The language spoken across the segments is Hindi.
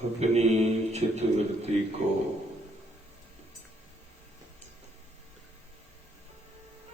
अपनी चित्तवृत्ति को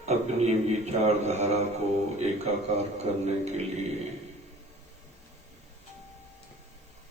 अपनी विचारधारा को एकाकार करने के लिए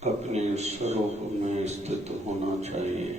अपने स्वरूप में स्थित होना चाहिए।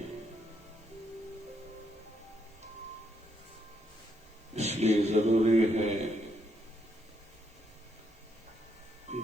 इसलिए जरूरी है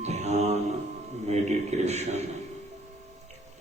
ध्यान, मेडिटेशन,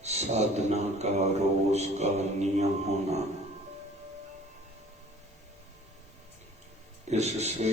साधना का रोज का नियम होना। इससे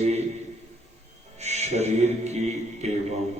शरीर की एवं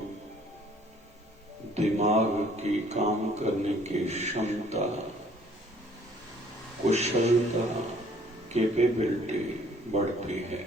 दिमाग की काम करने की क्षमता, कुशलता, कैपेबिलिटी बढ़ती है।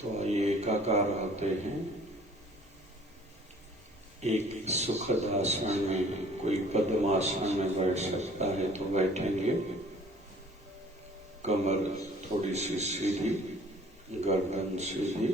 तो आइए एकाकार होते हैं। एक सुखद आसन में, कोई पद्मासन में बैठ सकता है तो बैठेंगे। कमर थोड़ी सी सीधी, गर्दन सीधी,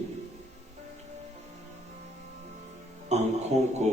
आंखों को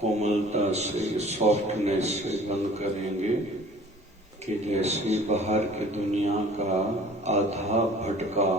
कोमलता से, सॉफ्टनेस से बंद करेंगे कि जैसे बाहर की दुनिया का आधा भटका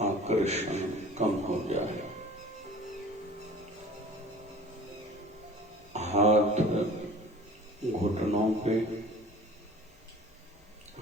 आकर्षण कम हो जाए। हाथ घुटनों पे,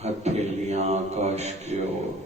हथेलियां आकाश की ओर।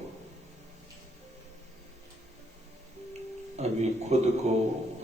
अभी खुद को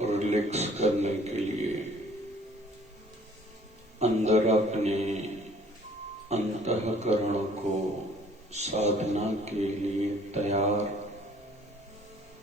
रिलैक्स करने के लिए अंदर अपने अंतःकरण को साधना के लिए तैयार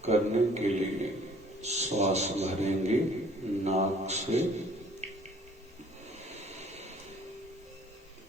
करने के लिए श्वास भरेंगे नाक से।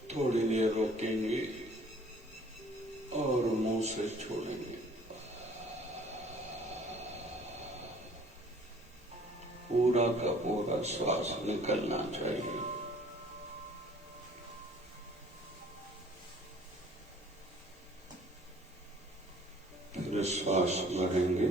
थोड़ी देर रोकेंगे और मुंह से छोड़ेंगे। पूरा का पूरा श्वास निकलना चाहिए। फिर श्वास भरेंगे।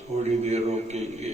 थोड़ी देर रोकेंगे,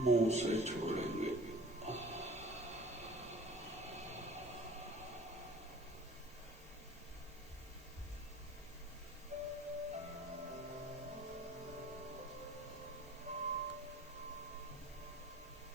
मुंह से छोड़ेंगे।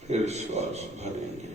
फिर श्वास भरेंगे।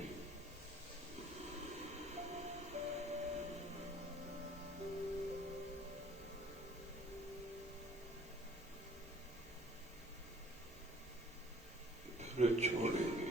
फिर छोड़ेंगे।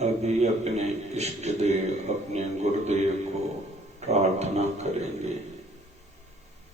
अभी अपने इष्ट देव, अपने गुरुदेव को प्रार्थना करेंगे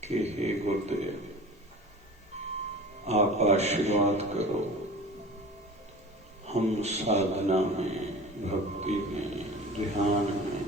कि हे गुरुदेव, आप आशीर्वाद करो। हम साधना में, भक्ति में, ध्यान में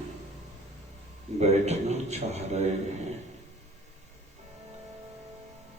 बैठना चाह रहे हैं।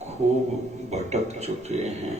खूब भटक चुके हैं।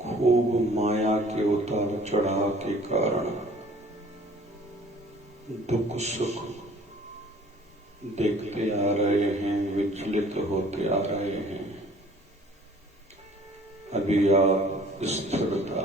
खूब माया के उतार चढ़ाव के कारण दुख सुख देखते आ रहे हैं, विचलित होते आ रहे हैं। अभी आप स्थिरता,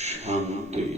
शांति,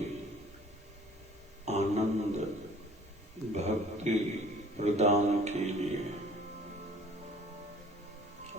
आनंद, भक्ति प्रदान कीजिए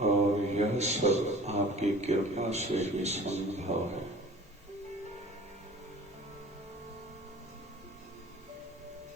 और यह सब आपकी कृपा से ही संभव है।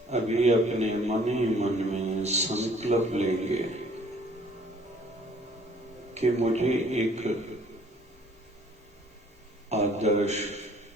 अभी अपने मन ही मन में संकल्प लेंगे कि मुझे एक आदर्श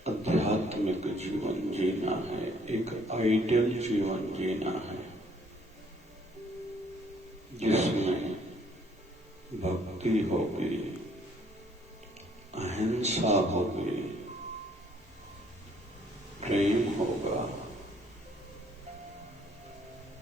आध्यात्मिक जीवन जीना है, एक आइडियल जीवन जीना है, जिसमें भक्ति होगी, अहिंसा होगी, प्रेम होगा,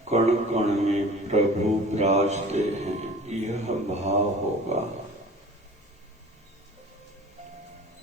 कण कण में प्रभु विराजते हैं, यह भाव होगा।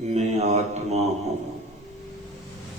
मैं आत्मा हूं,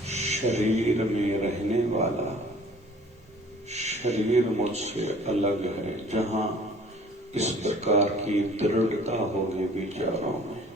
शरीर में रहने वाला। शरीर मुझसे अलग है। जहां इस प्रकार की दृढ़ता होगी विचारों में,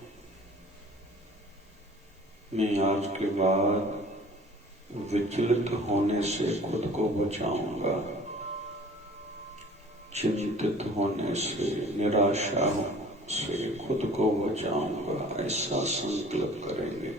मैं आज के बाद विचलित होने से खुद को बचाऊंगा, चिंतित होने से, निराशा से खुद को बचाऊंगा। ऐसा संकल्प करेंगे।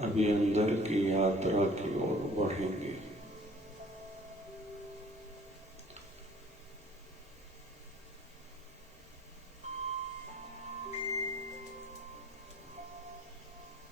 अभी अंदर की यात्रा की ओर बढ़ेंगे।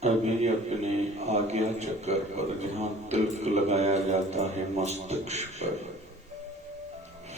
अभी अपने आज्ञा चक्र पर, जहां तिलक लगाया जाता है मस्तिष्क पर,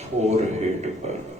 फोरहेड पर,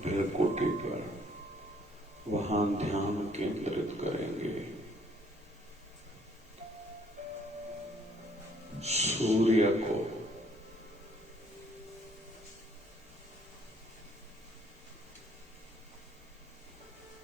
भ्रुकुटी पर, वहां ध्यान केंद्रित करेंगे। सूर्य को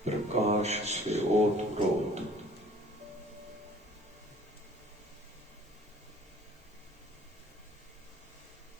प्रकाश से ओतप्रोत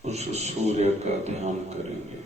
उस सूर्य का ध्यान करेंगे।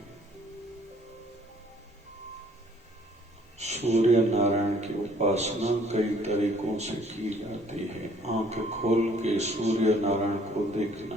सूर्य नारायण की उपासना कई तरीकों से की जाती है। आंख खोल के सूर्य नारायण को देखना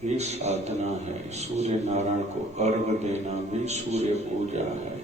भी साधना है। सूर्य नारायण को अर्घ देना भी सूर्य पूजा है।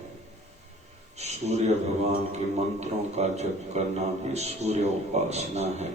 सूर्य भगवान के मंत्रों का जप करना भी सूर्य उपासना है।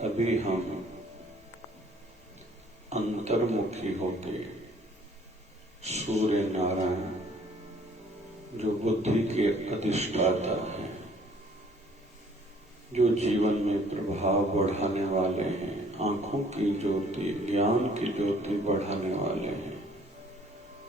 अभी हम अंतर्मुखी होते सूर्य नारायण, जो बुद्धि के अधिष्ठाता हैं, जो जीवन में प्रभाव बढ़ाने वाले हैं, आंखों की ज्योति, ज्ञान की ज्योति बढ़ाने वाले हैं,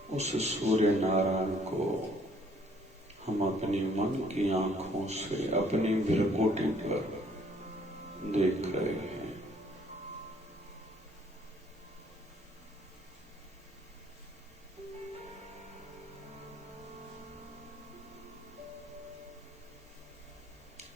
उस सूर्य नारायण को हम अपनी मन की आंखों से अपनी भ्रुकुटी पर देख रहे हैं।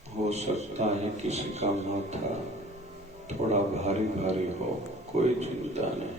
हो सकता है किसी का माथा थोड़ा भारी भारी हो, कोई चिंता नहीं।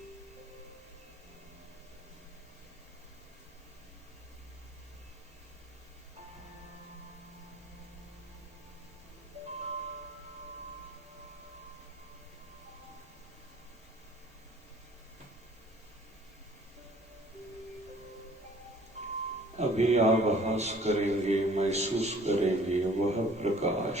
अभी आभास करेंगे, महसूस करेंगे वह प्रकाश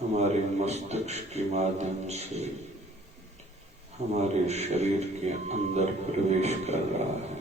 हमारे मस्तिष्क के माध्यम से हमारे शरीर के अंदर प्रवेश कर रहा है।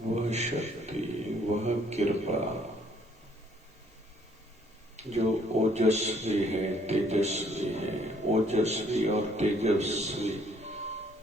वह शक्ति, वह कृपा जो ओजस्वी है, तेजस्वी है, ओजस्वी और तेजस्वी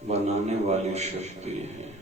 बनाने वाली शक्ति है,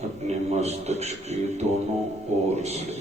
अपने मस्तिष्क के दोनों ओर से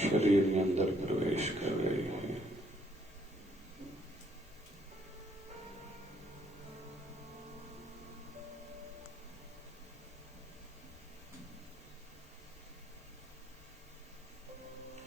शरीर के अंदर प्रवेश कर रही है।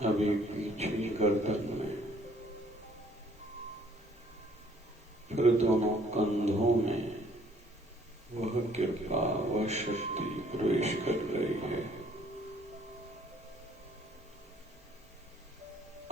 अभी पीछे गर्दन में, फिर दोनों कंधों में वह कृपा, वह शक्ति प्रवेश कर रही है।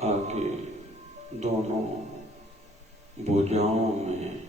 आगे दोनों भुजाओं में,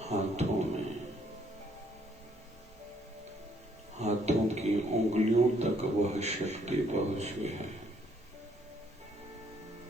हाथों में, हाथों की उंगलियों तक वह शक्ति पहुंची है।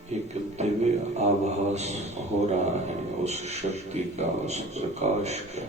एक दिव्य आभास हो रहा है उस शक्ति का, उस प्रकाश का।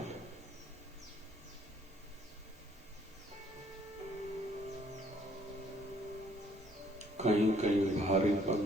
कहीं कहीं भारीपन,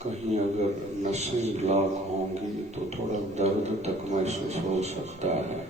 कहीं अगर नसें ब्लॉक होंगी तो थोड़ा दर्द तक महसूस हो सकता है।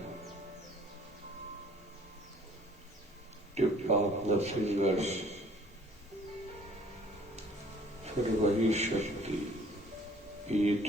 टिप ऑफ द फिंगर्स, फिर वही शक्ति पीठ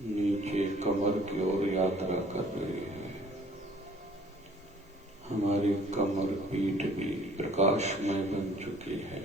नीचे कमर की ओर यात्रा कर रही है। हमारी कमर पीठ भी प्रकाशमय बन चुकी है।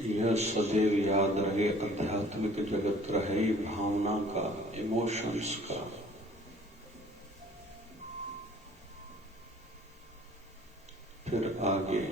यह सदैव याद रहे, आध्यात्मिक जगत रहे भावना का, इमोशंस का। फिर आगे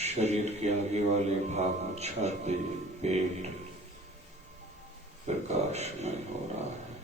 शरीर के आगे वाले भाग, छाती, पेट प्रकाशमय हो रहा है।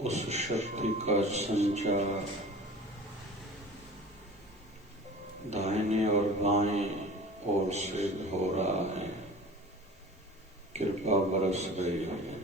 उस शक्ति का संचार दाहिने और बाएं ओर से हो रहा है। कृपा बरस रही है।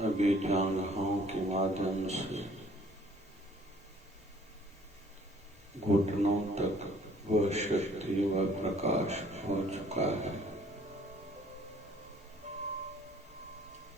अभी जांघों के माध्यम से घुटनों तक वह शक्ति, वह प्रकाश हो चुका है।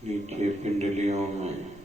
नीचे पिंडलियों में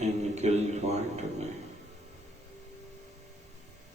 एंकल जॉइंट में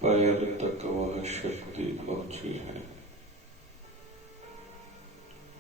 पैर तक वह शक्ति पहुंची है।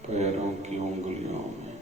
पैरों की उंगलियों में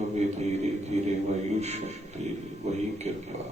अभी धीरे धीरे वही शक्ति, वही कृपा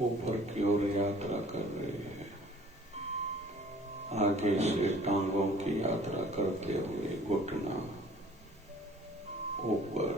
ऊपर की ओर यात्रा कर रही है। आगे से टांगों की यात्रा करते हुए घुटना ऊपर,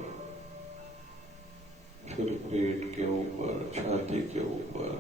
फिर पेट के ऊपर, छाती के ऊपर,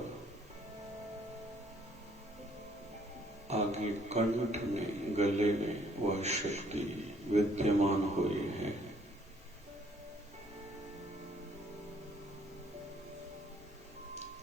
आगे कंठ में, गले में वह शक्ति विद्यमान हुई है।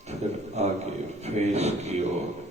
फिर आगे फेस की ओर,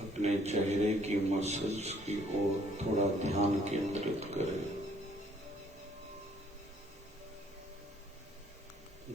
अपने चेहरे की मसल्स की ओर थोड़ा ध्यान केंद्रित करें।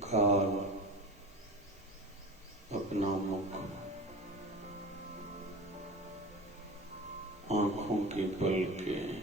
गाल, अपना मुख, आंखों की पलकें,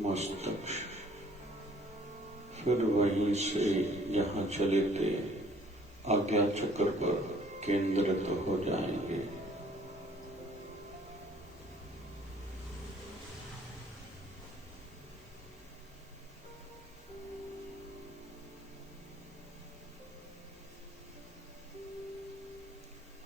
मस्तिष्क, फिर वहीं से यहाँ चले थे आज्ञा चक्र पर केंद्रित हो जाएंगे।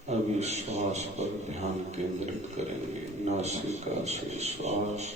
अभी श्वास पर ध्यान केंद्रित करेंगे। नासिका से श्वास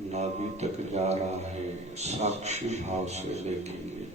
नाभि तक जा रहा है, साक्षी भाव से देखेंगे।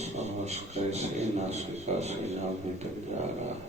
श्वास कैसे नासिका से नाभि तक जा रहा है।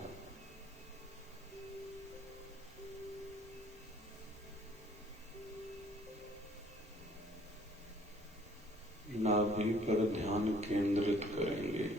नाभि पर ध्यान केंद्रित करेंगे।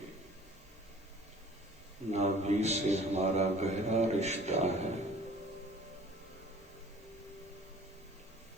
नाभि से हमारा गहरा रिश्ता है।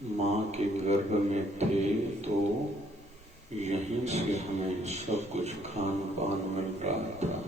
माँ के गर्भ में थे तो यहीं से हमें सब कुछ खान पान मिल रहा था।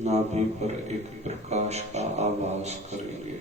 नाभि पर एक प्रकाश का आभास करेंगे,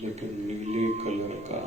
लेकिन नीले कलर का,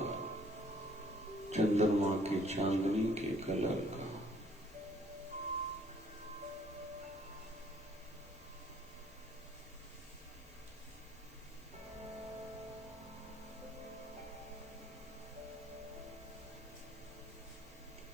चंद्रमा की चांदनी के कलर का।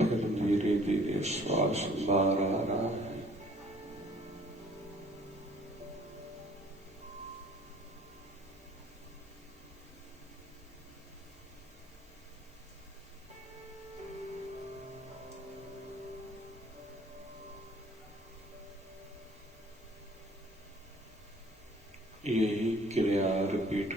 फिर धीरे धीरे श्वास बाहर आ रहा है।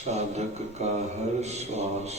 साधक का हर श्वास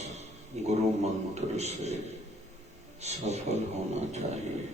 गुरु मंत्र से सफल होना चाहिए।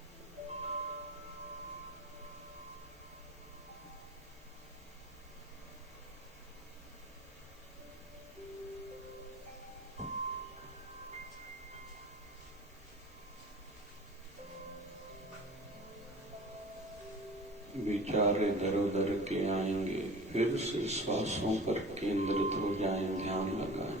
विचार इधर उधर के आएंगे, फिर से श्वासों पर केंद्रित हो जाएं, ध्यान लगाएं।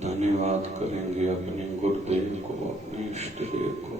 धन्यवाद करेंगे अपने गुरुदेव को, अपने इष्ट देव को,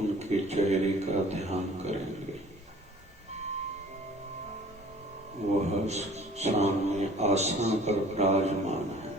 उनके चेहरे का ध्यान करेंगे। वह सामने आसन पर विराजमान है,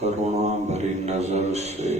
करुणा भरी नजर से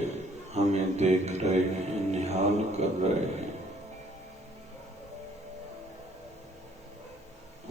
हमें देख रहे हैं, निहाल कर रहे हैं।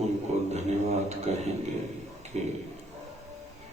उनको धन्यवाद कहेंगे कि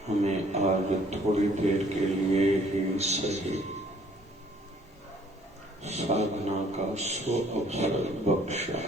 हमें आज थोड़ी देर के लिए ही सही साधना का अवसर बख्शा।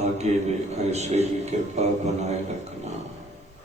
आगे भी ऐसे ही कृपा बनाए रखना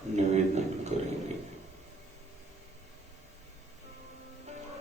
निवेदन करेंगे।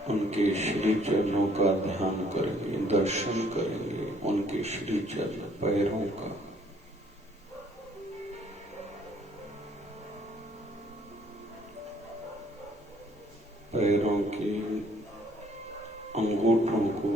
उनके श्री चरणों का ध्यान करेंगे, दर्शन करेंगे उनके श्री चरण पैरों का। पैरों के अंगूठों को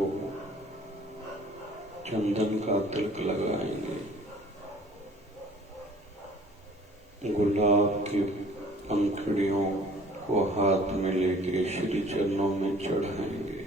चंदन का तिलक लगाएंगे, गुलाब की पंखुड़ियों को हाथ में लेके श्री चरणों में चढ़ाएंगे,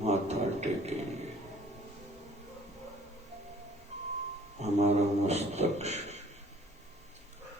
माथा टेकेंगे। हमारा मस्तक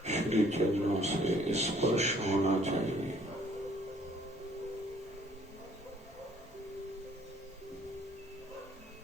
श्री चरणों से स्पर्श होना चाहिए।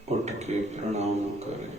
उठ के प्रणाम करें,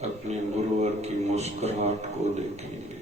अपने गुरुवर की मुस्कुराहट को देखेंगे।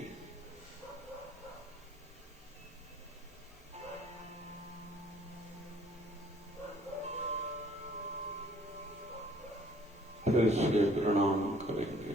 फिर से प्रणाम करेंगे।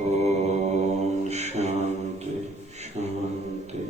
ओम शांति शांति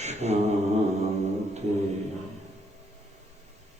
शांति।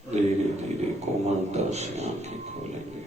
धीरे धीरे कोमलता से आंखें खोलेंगे।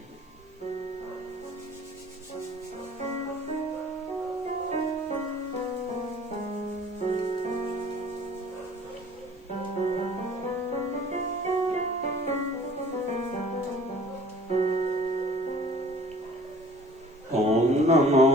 ओम नमो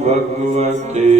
भगवते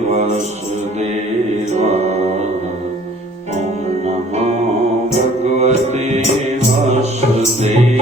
वासुदेवाय। ओम नमो भगवते वासुदेवाय।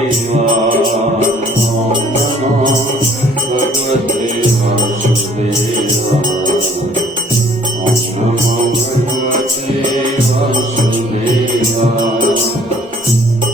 ओम नमो भगवते वासुदेवाय। ओम नमो भगवते वासुदेवाय।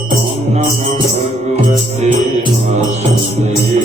ओम नमो भगवते वासुदेवाय।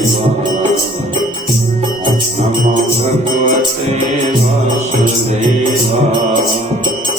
नमो भगवते वासुदेवाय।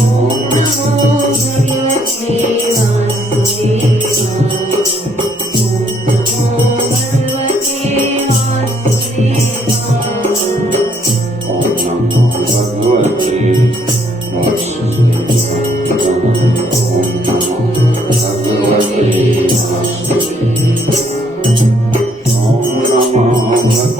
ओम नमो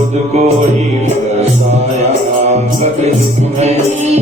खुद को ही फसाया, कभी दुख में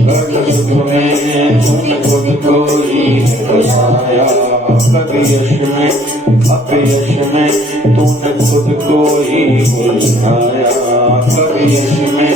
कभी सुख में तूने खुद को ही फसाया, कभी यश में अपयश में तूने खुद को ही उलझाया, कभी यश में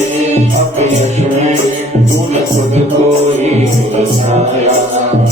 अपयश में तूने खुद को ही उलझाया।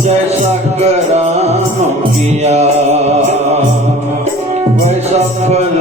जैसा कराम किया वैसा फल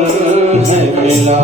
है मिला,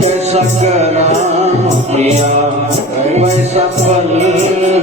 जैसा कराम किया वैसा फल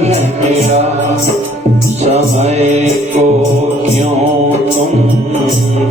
है मिला। समय को क्यों तुम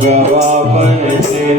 गवा बैठे,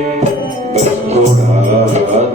बस थोड़ा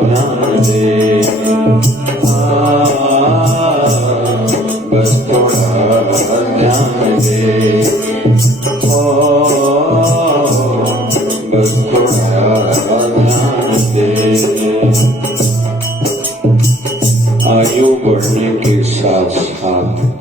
ध्यान दे, बस थोड़ा ध्यान दे, बस थोड़ा ध्यान दे। आयु बढ़ने के साथ साथ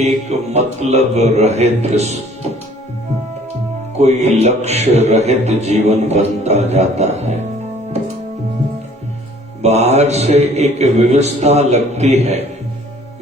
एक मतलब रहित, कोई लक्ष्य रहित जीवन बनता जाता है। बाहर से एक व्यवस्था लगती है,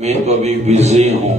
मैं तो अभी बिजी हूं,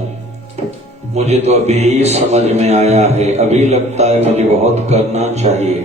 मुझे तो अभी ही समझ में आया है, अभी लगता है मुझे बहुत करना चाहिए।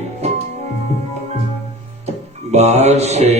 बाहर से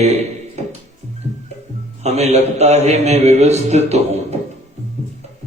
हमें लगता है मैं व्यवस्थित हूं,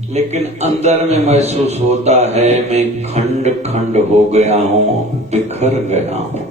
लेकिन अंदर में महसूस होता है मैं खंड खंड हो गया हूं, बिखर गया हूं।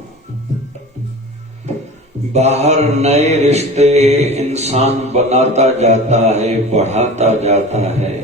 बाहर नए रिश्ते इंसान बनाता जाता है, बढ़ाता जाता है,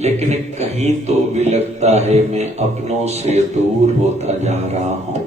लेकिन कहीं तो भी लगता है मैं अपनों से दूर होता जा रहा हूं।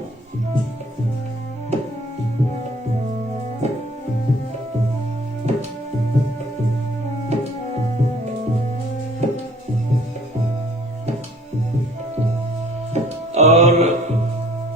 और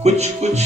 कुछ कुछ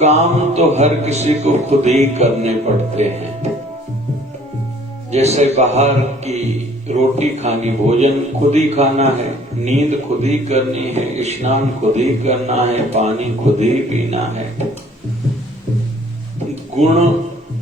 काम तो हर किसी को खुद ही करने पड़ते हैं। जैसे बाहर की रोटी खानी, भोजन खुद ही खाना है, नींद खुद ही करनी है, स्नान खुद ही करना है, पानी खुद ही पीना है, गुण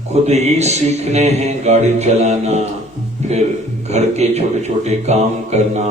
खुद ही सीखने हैं, गाड़ी चलाना, फिर घर के छोटे छोटे काम करना,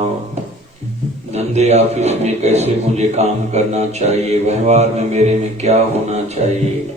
धंधे ऑफिस में कैसे मुझे काम करना चाहिए, व्यवहार में मेरे में क्या होना चाहिए,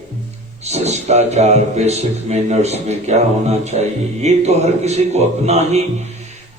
शिष्टाचार बेसिक मैनर्स में क्या होना चाहिए, ये तो हर किसी को अपना ही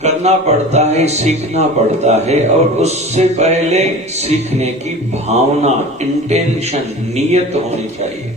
करना पड़ता है, सीखना पड़ता है। और उससे पहले सीखने की भावना, इंटेंशन, नियत होनी चाहिए।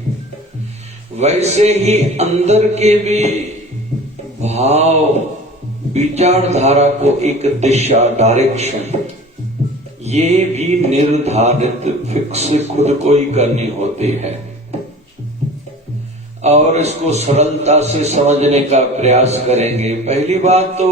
वैसे ही अंदर के भी भाव, विचारधारा को एक दिशा, डायरेक्शन, ये भी निर्धारित फिक्स खुद को ही करनी होती है। और इसको सरलता से समझने का प्रयास करेंगे। पहली बात तो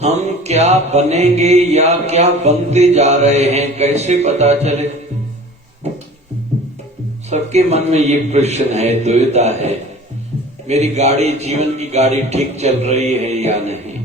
हम क्या बनेंगे या क्या बनते जा रहे हैं, कैसे पता चले? सबके मन में ये प्रश्न है, दुविधा है, मेरी गाड़ी, जीवन की गाड़ी ठीक चल रही है या नहीं।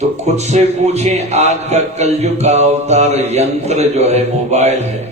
तो खुद से पूछें, आज का कलयुग का अवतार यंत्र जो है, मोबाइल है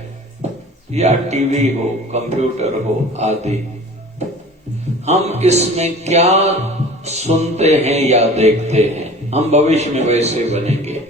या टीवी हो, कंप्यूटर हो आदि, हम इसमें क्या सुनते हैं या देखते हैं, हम भविष्य में वैसे बनेंगे,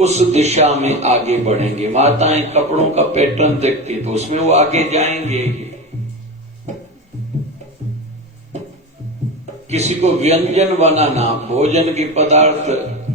उस दिशा में आगे बढ़ेंगे। माताएं कपड़ों का पैटर्न देखती तो उसमें वो आगे जाएंगे। किसी को व्यंजन बनाना, भोजन के पदार्थ,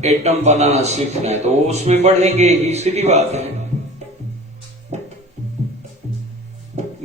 आइटम बनाना सीखना है तो वो उसमें बढ़ेंगे ही, सीधी बात है।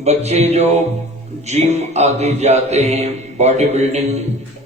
बच्चे जो जिम आदि जाते हैं, बॉडी बिल्डिंग,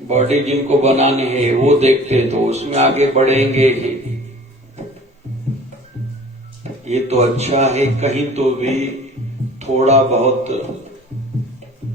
बॉडी जिनको बनानी है वो देखते हैं तो उसमें आगे बढ़ेंगे ही। ये तो अच्छा है, कहीं तो भी थोड़ा बहुत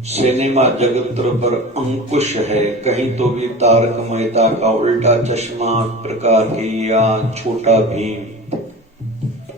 सिनेमा जगत पर अंकुश है, कहीं तो भी तारक मेहता का उल्टा चश्मा प्रकार की या छोटा भीम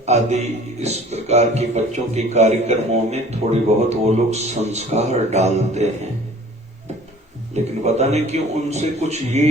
आदि इस प्रकार के बच्चों के कार्यक्रमों में थोड़ी बहुत वो लोग संस्कार डालते हैं, लेकिन पता नहीं क्यों उनसे कुछ ये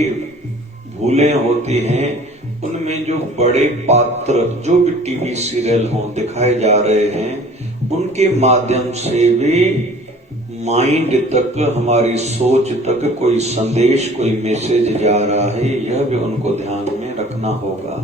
भूलें होती हैं, उनमें जो बड़े पात्र जो भी टीवी सीरियल हों दिखाए जा रहे हैं, उनके माध्यम से भी माइंड तक, हमारी सोच तक कोई संदेश, कोई मैसेज जा रहा है, यह भी उनको ध्यान में रखना होगा।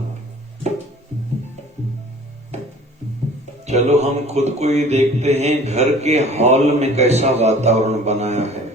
चलो हम खुद को ही देखते हैं, घर के हॉल में कैसा वातावरण बनाया है।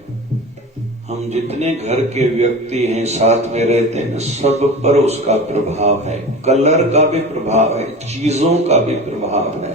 हम जितने घर के व्यक्ति हैं, साथ में रहते हैं, सब पर उसका प्रभाव है। कलर का भी प्रभाव है, चीजों का भी प्रभाव है।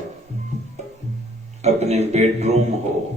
अपने बेडरूम हो,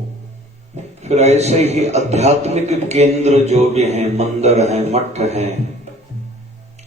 फिर ऐसे ही आध्यात्मिक केंद्र जो भी हैं, मंदिर हैं, मठ हैं,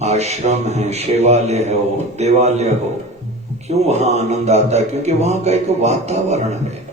आश्रम हैं, शिवालय हो, देवालय हो, क्यों वहां आनंद आता है? क्योंकि वहां का एक वातावरण है।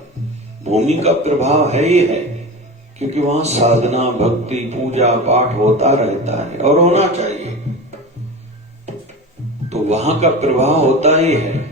भूमि का प्रभाव है ही है, क्योंकि वहां साधना, भक्ति, पूजा पाठ होता रहता है और होना चाहिए, तो वहां का प्रभाव होता ही है।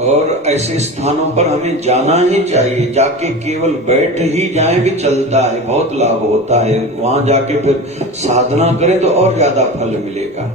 और ऐसे स्थानों पर हमें जाना ही चाहिए। जाके केवल बैठ ही जाए भी चलता है, बहुत लाभ होता है। वहां जाके फिर साधना करें तो और ज्यादा फल मिलेगा।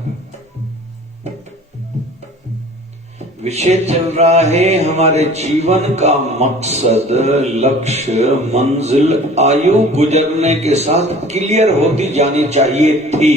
विषय चल रहा है हमारे जीवन का मकसद, लक्ष्य, मंजिल आयु गुजरने के साथ क्लियर होती जानी चाहिए थी,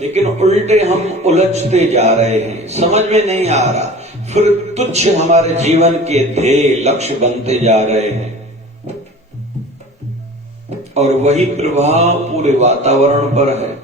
लेकिन उल्टे हम उलझते जा रहे हैं, समझ में नहीं आ रहा। फिर तुच्छ हमारे जीवन के ध्येय, लक्ष्य बनते जा रहे हैं और वही प्रभाव पूरे वातावरण पर है।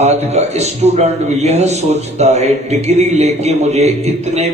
आज का स्टूडेंट भी यह सोचता है डिग्री लेके मुझे इतने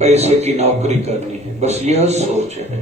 पैसे की नौकरी करनी है, बस यह सोच है।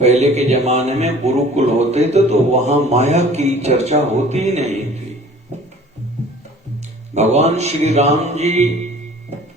पहले के जमाने में गुरुकुल होते थे तो वहां माया की चर्चा होती ही नहीं थी। भगवान श्री राम जी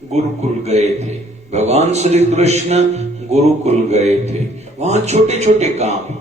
गुरुकुल गए थे, भगवान श्री कृष्ण गुरुकुल गए थे। वहां छोटे छोटे काम,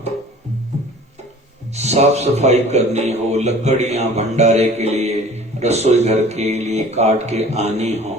साफ सफाई करनी हो, लकड़ियां भंडारे के लिए, रसोई घर के लिए काट के आनी हो,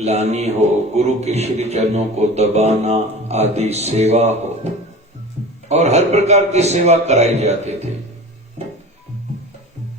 लानी हो, गुरु के श्री चरणों को दबाना आदि सेवा हो, और हर प्रकार की सेवा कराई जाते थे।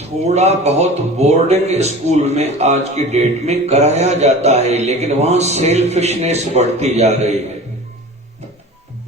थोड़ा बहुत बोर्डिंग स्कूल में आज की डेट में कराया जाता है, लेकिन वहां सेल्फिशनेस बढ़ती जा रही है।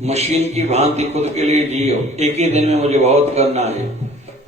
मशीन की भांति खुद के लिए जियो, एक ही दिन में मुझे बहुत करना है।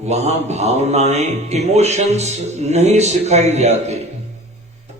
वहां भावनाएं, इमोशंस नहीं सिखाई जाती,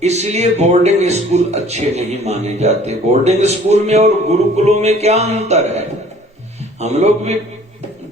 इसलिए बोर्डिंग स्कूल अच्छे नहीं माने जाते। बोर्डिंग स्कूल में और गुरुकुलों में क्या अंतर है? हम लोग भी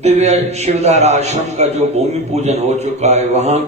दिव्य शिवधारा आश्रम का जो भूमि पूजन हो चुका है, वहां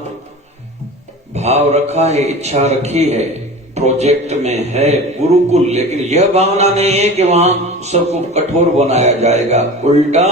भाव रखा है, इच्छा रखी है, प्रोजेक्ट में है गुरुकुल, लेकिन यह भावना नहीं है कि वहां सबको कठोर बनाया जाएगा। उल्टा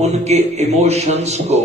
उनके इमोशंस को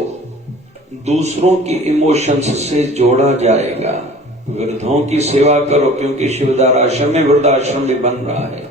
दूसरों की इमोशंस से जोड़ा जाएगा। वृद्धों की सेवा करो, क्योंकि शिवधारा आश्रम में वृद्धाश्रम भी बन रहा है।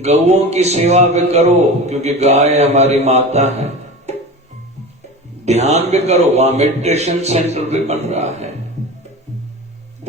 गौओं की सेवा भी करो, क्योंकि गाय हमारी माता है। ध्यान भी करो, वहां मेडिटेशन सेंटर भी बन रहा है।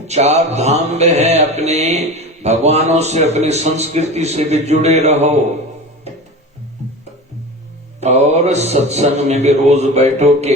चार धाम में है, अपने भगवानों से, अपनी संस्कृति से भी जुड़े रहो, और सत्संग में भी रोज बैठो कि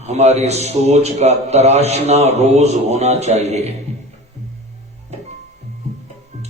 हमारी सोच का तराशना रोज होना चाहिए।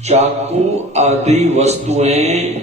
चाकू आदि वस्तुएं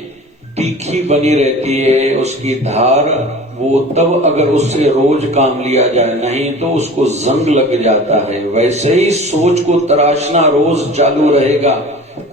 तीखी बनी रहती है, उसकी धार वो तब अगर उससे रोज काम लिया जाए, नहीं तो उसको जंग लग जाता है। वैसे ही सोच को तराशना रोज चालू रहेगा।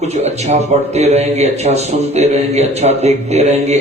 कुछ अच्छा पढ़ते रहेंगे, अच्छा सुनते रहेंगे, अच्छा देखते रहेंगे,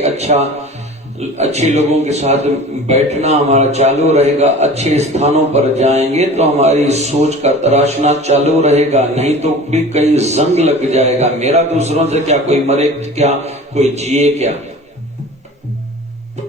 अच्छे लोगों के साथ बैठना हमारा चालू रहेगा, अच्छे स्थानों पर जाएंगे तो हमारी सोच का तराशना चालू रहेगा। नहीं तो भी कहीं जंग लग जाएगा। मेरा दूसरों से क्या, कोई मरे क्या, कोई जिए क्या,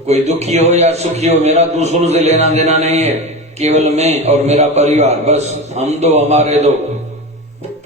कोई दुखी हो या सुखी हो, मेरा दूसरों से लेना देना नहीं है। केवल मैं और मेरा परिवार, बस हम दो, हमारे दो।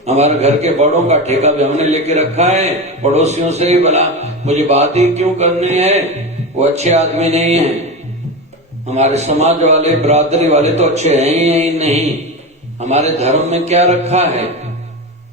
हमारे घर के बड़ों का ठेका भी हमने लेके रखा है। पड़ोसियों से ही बोला मुझे बात ही क्यों करनी है, वो अच्छे आदमी नहीं है। हमारे समाज वाले, बरादरी वाले तो अच्छे हैं ही नहीं। हमारे धर्म में क्या रखा है,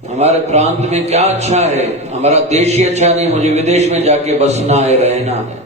हमारे प्रांत में क्या अच्छा है, हमारा देश ही अच्छा नहीं, मुझे विदेश में जाके बसना है, रहना है।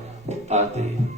आते हैं।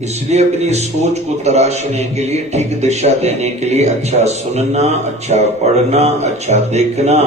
इसलिए अपनी सोच को तराशने के लिए, ठीक दिशा देने के लिए अच्छा सुनना, अच्छा पढ़ना, अच्छा देखना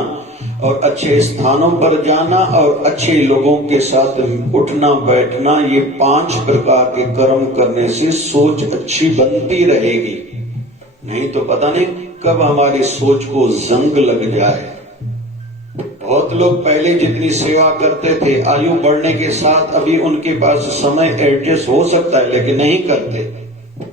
और अच्छे स्थानों पर जाना और अच्छे लोगों के साथ उठना बैठना, ये 5 प्रकार के कर्म करने से सोच अच्छी बनती रहेगी। नहीं तो पता नहीं कब हमारी सोच को जंग लग जाए। बहुत लोग पहले जितनी सेवा करते थे, आयु बढ़ने के साथ अभी उनके पास समय एडजस्ट हो सकता है, लेकिन नहीं करते।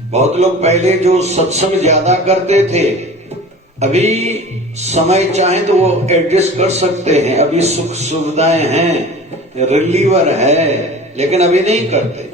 बहुत लोग पहले जो सत्संग ज्यादा करते थे, अभी समय चाहे तो वो एडजस्ट कर सकते हैं, अभी सुख सुविधाएं हैं, रिलीवर है, लेकिन अभी नहीं करते।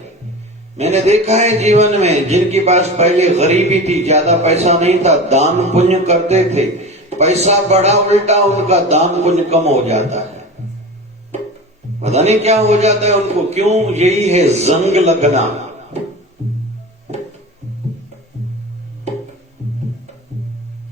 मैंने देखा है जीवन में, जिनके पास पहले गरीबी थी, ज्यादा पैसा नहीं था, दान पुण्य करते थे, पैसा बढ़ा उल्टा उनका दान पुण्य कम हो जाता है। पता नहीं क्या हो जाता है उनको, क्यों? यही है जंग लगना।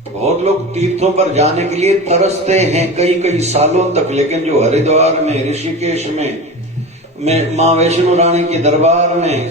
बहुत लोग तीर्थों पर जाने के लिए तरसते हैं कई कई सालों तक, लेकिन जो हरिद्वार में, ऋषिकेश में मां वैष्णो रानी के दरबार में,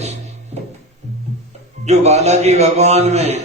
जो बालाजी भगवान में,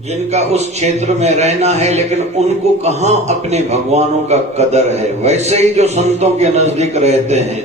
जिनका उस क्षेत्र में रहना है, लेकिन उनको कहां अपने भगवानों का कदर है। वैसे ही जो संतों के नजदीक रहते हैं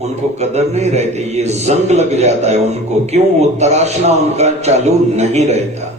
उनको कदर नहीं रहती, ये जंग लग जाता है उनको। क्यों? वो तराशना उनका चालू नहीं रहता।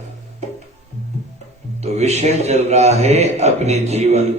तो विषय चल रहा है, अपने जीवन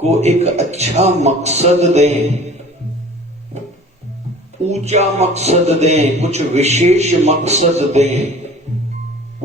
को एक अच्छा मकसद दें, ऊंचा मकसद दें, कुछ विशेष मकसद दें,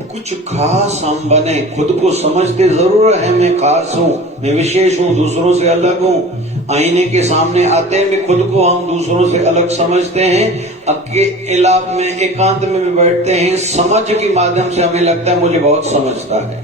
कुछ खास हम बने। खुद को समझते जरूर है मैं खास हूं, मैं विशेष हूं, दूसरों से अलग हूं। आईने के सामने आते हैं, मैं खुद को हम दूसरों से अलग समझते हैं। अकेला में, एकांत में भी बैठते हैं, समझ के माध्यम से हमें लगता है मुझे बहुत समझता है।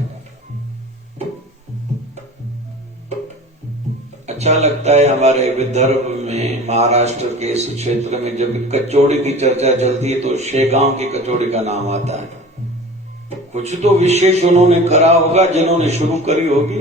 अच्छा लगता है हमारे विदर्भ में, महाराष्ट्र के इस क्षेत्र में जब कचौड़ी की चर्चा चलती है तो शेगांव की कचौड़ी का नाम आता है। कुछ तो विशेष उन्होंने करा होगा, जिन्होंने शुरू करी होगी।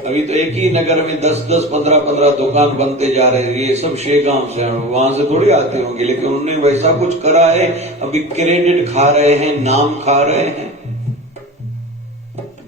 अभी तो एक ही नगर में 10-10, 15-15 दुकान बनते जा रहे हैं। ये सब शेगांव से, वहां से थोड़ी आती होंगी, लेकिन उन्होंने वैसा कुछ करा है। अभी क्रेडिट खा रहे हैं, नाम खा रहे हैं।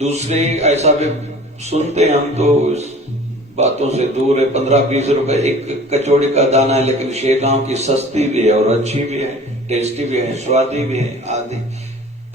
दूसरे ऐसा भी सुनते हैं, हम तो बातों से दूर है। 15-20 रुपए एक कचौड़ी का दाना है, लेकिन शेगांव की सस्ती भी है और अच्छी भी है, टेस्टी भी है, स्वादी भी है आदि।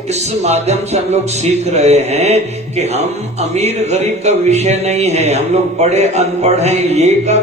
इस माध्यम से हम लोग सीख रहे हैं कि हम अमीर गरीब का विषय नहीं है, हम लोग पढ़े अनपढ़ हैं,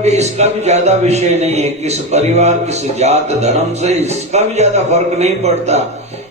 इसका भी ज्यादा विषय नहीं है। किस परिवार, किस जात धर्म से, इसका भी ज्यादा फर्क नहीं पड़ता।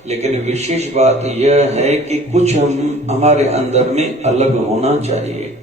लेकिन विशेष बात यह है कि कुछ हमारे अंदर में अलग होना चाहिए।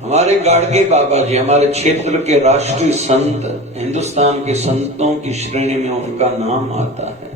हमारे गाड़गे बाबा जी हमारे क्षेत्र के राष्ट्रीय संत, हिंदुस्तान के संतों की श्रेणी में उनका नाम आता है।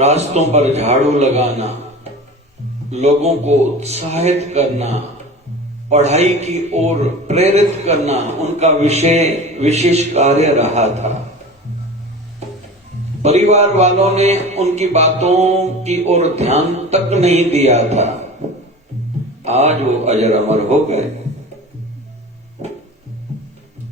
रास्तों पर झाड़ू लगाना, लोगों को उत्साहित करना, पढ़ाई की ओर प्रेरित करना उनका विशेष कार्य रहा था। परिवार वालों ने उनकी बातों की ओर ध्यान तक नहीं दिया था। आज वो अजर अमर हो गए।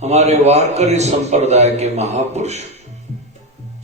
हमारे वारकरी संप्रदाय के महापुरुष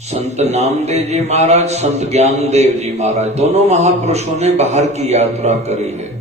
संत नामदेव जी महाराज, संत ज्ञानदेव जी महाराज, दोनों महापुरुषों ने बाहर की यात्रा करी है।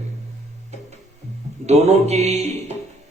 दोनों की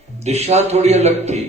दिशा थोड़ी अलग थी।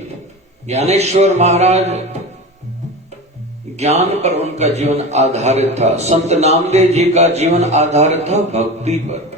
ज्ञानेश्वर महाराज ज्ञान पर उनका जीवन आधारित था। संत नामदेव जी का जीवन आधारित था भक्ति पर।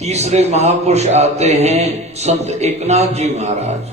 तीसरे महापुरुष आते हैं संत एकनाथ जी महाराज।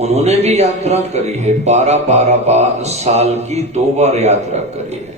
उन्होंने भी यात्रा करी है, 12 साल की 2 बार यात्रा करी है।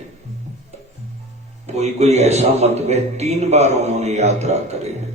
कोई ऐसा मतभेद 3 बार उन्होंने यात्रा करी है।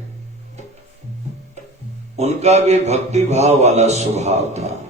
उनका भी भक्ति भाव वाला स्वभाव था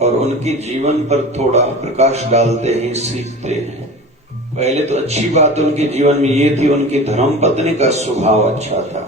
और उनके जीवन पर थोड़ा प्रकाश डालते हैं, सीखते हैं। पहले तो अच्छी बात उनके जीवन में ये थी, उनकी धर्मपत्नी का स्वभाव अच्छा था।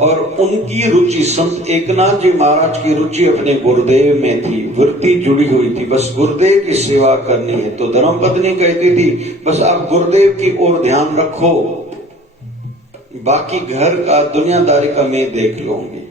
और उनकी रुचि संत एकनाथ जी महाराज की रुचि अपने गुरुदेव में थी, वृत्ति जुड़ी हुई थी। बस गुरुदेव की सेवा करनी है। तो धर्मपत्नी कहती थी बस आप गुरुदेव की ओर ध्यान रखो, बाकी घर का दुनियादारी का मैं देख लूंगी।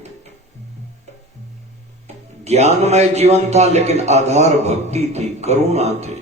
ज्ञानमय जीवन था लेकिन आधार भक्ति थी, करुणा थी।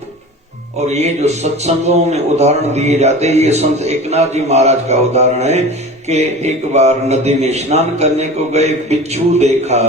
और ये जो सत्संगों में उदाहरण दिए जाते हैं, ये संत एकनाथ जी महाराज का उदाहरण है कि एक बार नदी में स्नान करने को गए, बिच्छू देखा,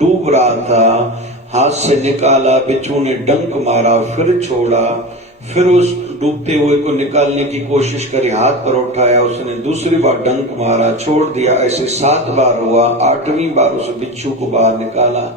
डूब रहा था, हाथ से निकाला, बिच्छू ने डंक मारा, फिर छोड़ा, फिर उस डूबते हुए को निकालने की कोशिश करी, हाथ पर उठाया, उसने दूसरी बार डंक मारा, छोड़ दिया। ऐसे 7 बार हुआ। 8वीं बार उस बिच्छू को बाहर निकाला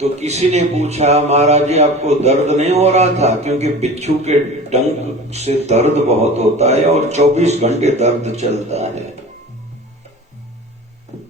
तो किसी ने पूछा महाराज जी आपको दर्द नहीं हो रहा था? क्योंकि बिच्छू के डंक से दर्द बहुत होता है और 24 घंटे दर्द चलता है।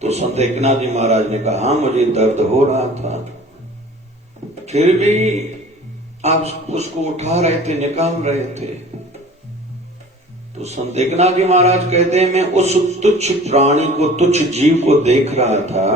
तो संत एकनाथ जी महाराज ने कहा हाँ मुझे दर्द हो रहा था, फिर भी आप उसको उठा रहे थे, निकाल रहे थे। तो संत एकनाथ जी महाराज कहते हैं मैं उस तुच्छ प्राणी को, तुच्छ जीव को देख रहा था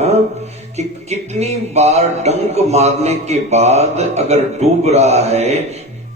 कि कितनी बार डंक मारने के बाद अगर डूब रहा है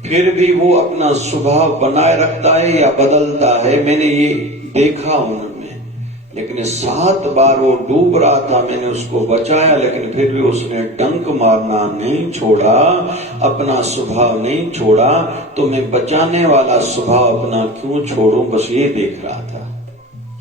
फिर भी वो अपना स्वभाव बनाए रखता है या बदलता है। मैंने ये देखा उनमें। लेकिन 7 बार वो डूब रहा था, मैंने उसको बचाया, लेकिन फिर भी उसने डंक मारना नहीं छोड़ा, अपना स्वभाव नहीं छोड़ा। तो मैं बचाने वाला स्वभाव अपना क्यों छोड़ूं, बस ये देख रहा था।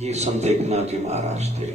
ये संत एकनाथ जी महाराज थे।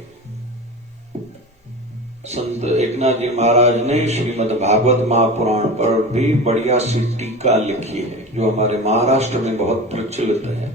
संत एकनाथ जी महाराज ने श्रीमद् भागवत महापुराण पर भी बढ़िया सी टीका लिखी है, जो हमारे महाराष्ट्र में बहुत प्रचलित है।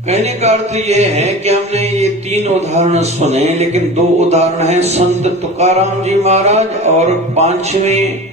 कहने का अर्थ ये है कि हमने ये 3 उदाहरण सुने, लेकिन 2 उदाहरण हैं संत तुकाराम जी महाराज और 5वें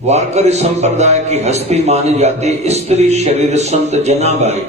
वारकरी संप्रदाय की हस्ती मानी जाती स्त्री शरीर संत जनाबाई।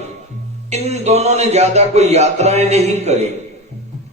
इन दोनों ने ज्यादा कोई यात्राएं नहीं करी,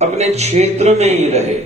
अपने क्षेत्र में ही रहे।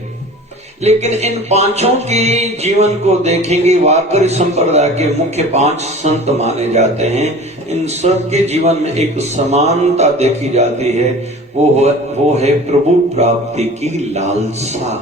लेकिन इन 5 के जीवन को देखेंगे, वारकरी संप्रदाय के मुख्य 5 संत माने जाते हैं। इन सब के जीवन में एक समानता देखी जाती है, वो है प्रभु प्राप्ति की लालसा,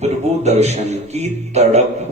प्रभु दर्शन की तड़प।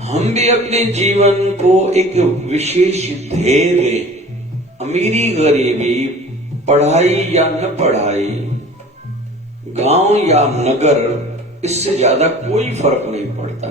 हम भी अपने जीवन को एक विशेष ध्येय, अमीरी गरीबी, पढ़ाई या न पढ़ाई, गांव या नगर, इससे ज्यादा कोई फर्क नहीं पड़ता।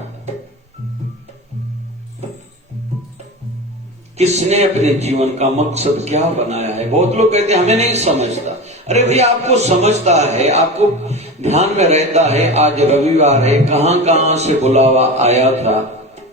किसने अपने जीवन का मकसद क्या बनाया है। बहुत लोग कहते हैं हमें नहीं समझता। अरे भाई आपको समझता है, आपको ध्यान में रहता है। आज रविवार है, कहां कहां से बुलावा आया था,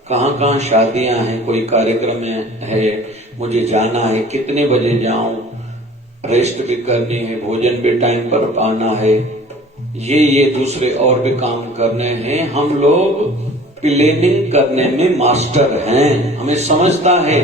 कहां कहां शादियां हैं, कोई कार्यक्रम है, मुझे जाना है, कितने बजे जाऊं, रेस्ट भी करनी है, भोजन भी टाइम पर पाना है, ये दूसरे और भी काम करने हैं। हम लोग प्लानिंग करने में मास्टर हैं। हमें समझता है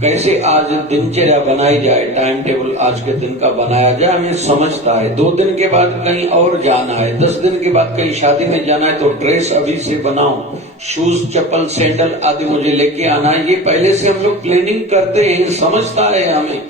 कैसे आज दिनचर्या बनाई जाए, टाइम टेबल आज के दिन का बनाया जाए, हमें समझता है। 2 दिन के बाद कहीं और जाना है, 10 दिन के बाद कहीं शादी में जाना है, तो ड्रेस अभी से बनाओ, शूज चप्पल सैंडल आदि मुझे लेके आना है। ये पहले से हम लोग प्लानिंग करते हैं, समझता है हमें।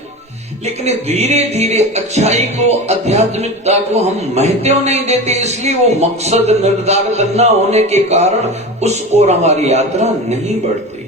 लेकिन धीरे धीरे अच्छाई को, आध्यात्मिकता को हम महत्व नहीं देते, इसलिए वो मकसद निर्धारित न होने के कारण उस ओर हमारी यात्रा नहीं बढ़ती।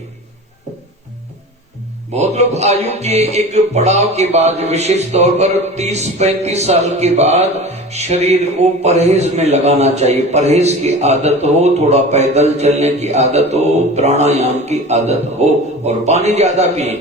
बहुत लोग आयु के एक पड़ाव के बाद, विशेष तौर पर 30-35 साल के बाद, शरीर को परहेज में लगाना चाहिए। परहेज की आदत हो, थोड़ा पैदल चलने की आदत हो, प्राणायाम की आदत हो और पानी ज्यादा पिए।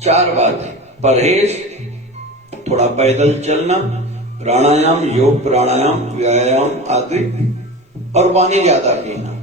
4 बात है, परहेज, थोड़ा पैदल चलना, प्राणायाम, योग प्राणायाम, व्यायाम आदि, और पानी ज्यादा पीना।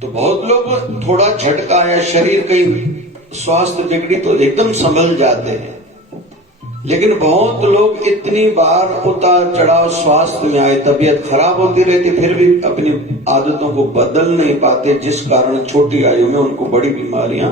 तो बहुत लोग थोड़ा झटका या शरीर कहीं स्वास्थ्य बिगड़ी तो एकदम संभल जाते हैं। लेकिन बहुत लोग इतनी बार उतार चढ़ाव स्वास्थ्य में आए, तबीयत खराब होती रहती, फिर भी अपनी आदतों को बदल नहीं पाते, जिस कारण छोटी आयु में उनको बड़ी बीमारियां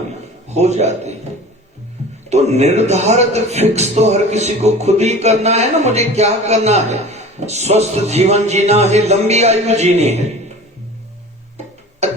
हो जाती हैं। तो निर्धारित फिक्स तो हर किसी को खुद ही करना है ना। मुझे क्या करना है? स्वस्थ जीवन जीना है, लंबी आयु जीनी है,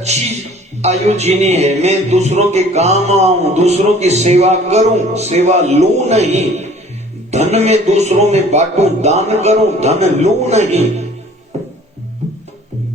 अच्छी आयु जीनी है, मैं दूसरों के काम आऊं, दूसरों की सेवा करूं, सेवा लूं नहीं, धन में दूसरों में बांटूं, दान करूं, धन लूं नहीं,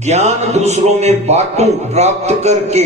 ज्ञान दूसरों में बांटूं, प्राप्त करके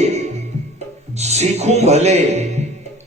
सीखूं भले,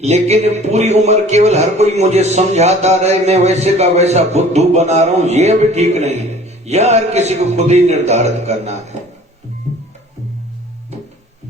लेकिन पूरी उम्र केवल हर कोई मुझे समझाता रहे, मैं वैसे का वैसा बुद्धू बना रहा हूं, यह भी ठीक नहीं है। यह हर किसी को खुद ही निर्धारित करना है।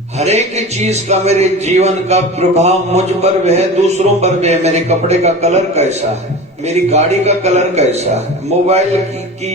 हर एक चीज का मेरे जीवन का प्रभाव मुझ पर भी है, दूसरों पर भी है। मेरे कपड़े का कलर कैसा है, मेरी गाड़ी का कलर कैसा है, मोबाइल की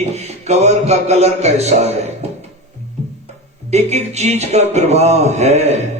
कवर का कलर कैसा है, एक एक चीज का प्रभाव है।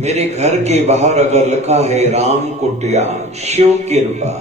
मेरे घर के बाहर अगर लिखा है राम कुटिया, शिव कृपा,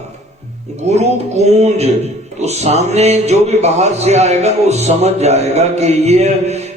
गुरु कुंज, तो सामने जो भी बाहर से आएगा वो समझ जाएगा कि ये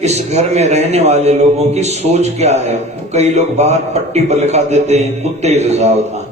इस घर में रहने वाले लोगों की सोच क्या है। कई लोग बाहर पट्टी पर लिखा देते हैं कुत्ते से सावधान।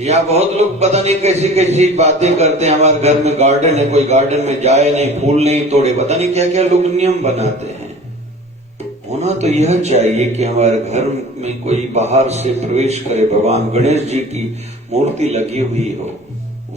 या बहुत लोग पता नहीं कैसी कैसी बातें करते हैं, हमारे घर में गार्डन है, कोई गार्डन में जाए नहीं, फूल नहीं तोड़े, पता नहीं क्या क्या लोग नियम बनाते हैं। होना तो यह चाहिए कि हमारे घर में कोई बाहर से प्रवेश करे, भगवान गणेश जी की मूर्ति लगी हुई हो,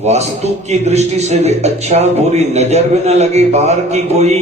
वास्तु की दृष्टि से भी अच्छा, बुरी नजर भी न लगे, बाहर की कोई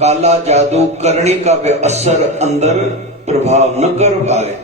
काला जादू करने का भी असर अंदर प्रभाव न कर पाए,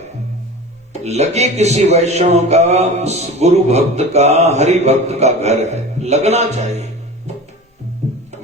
लगे किसी वैष्णव का, गुरु भक्त का, हरि भक्त का घर है, लगना चाहिए।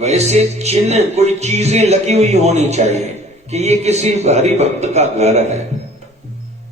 वैसे चिन्ह कोई चीजें लगी हुई होनी चाहिए कि ये किसी हरि भक्त का घर है।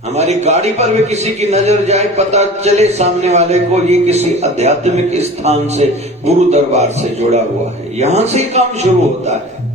हमारी गाड़ी पर भी किसी की नजर जाए, पता चले सामने वाले को ये किसी आध्यात्मिक स्थान से, गुरु दरबार से जुड़ा हुआ है। यहां से काम शुरू होता है।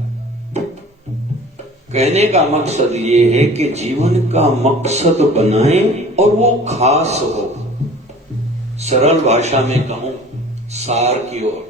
कहने का मकसद ये है कि जीवन का मकसद बनाएं और वो खास हो। सरल भाषा में कहूं, सार की ओर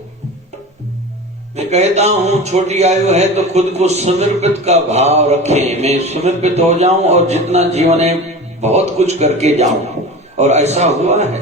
मैं कहता हूं, छोटी आयु है तो खुद को समर्पित का भाव रखें। मैं समर्पित हो जाऊं और जितना जीवन है बहुत कुछ करके जाऊं, और ऐसा हुआ है।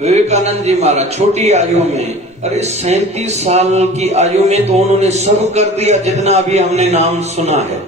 विवेकानंद जी महाराज छोटी आयु में, अरे 37 साल की आयु में तो उन्होंने सब कर दिया जितना अभी हमने नाम सुना है।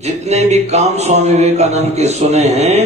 जितने भी काम स्वामी विवेकानंद के सुने हैं,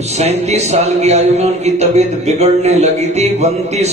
37 साल की आयु में उनकी तबीयत बिगड़ने लगी थी। 39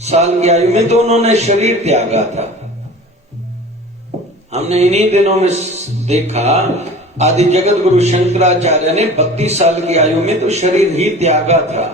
साल की आयु में तो उन्होंने शरीर त्यागा था। हमने इन्हीं दिनों में देखा, आदि जगत गुरु शंकराचार्य ने 32 साल की आयु में तो शरीर ही त्यागा था।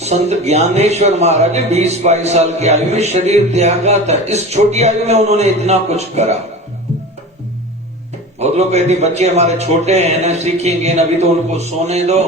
संत ज्ञानेश्वर महाराज ने 20-22 साल की आयु में शरीर त्यागा था। इस छोटी आयु में उन्होंने इतना कुछ करा। बहुत लोग कहते बच्चे हमारे छोटे हैं ना, सीखेंगे ना, अभी तो उनको सोने दो।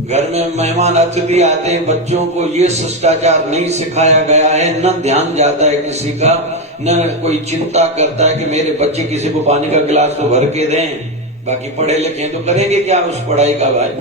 घर में मेहमान अतिथि आते हैं, बच्चों को ये शिष्टाचार नहीं सिखाया गया है, न ध्यान जाता है किसी का, न कोई चिंता करता है कि मेरे बच्चे किसी को पानी का गिलास तो भर के दें, बाकी पढ़े लिखे तो करेंगे क्या उस पढ़ाई का। भाई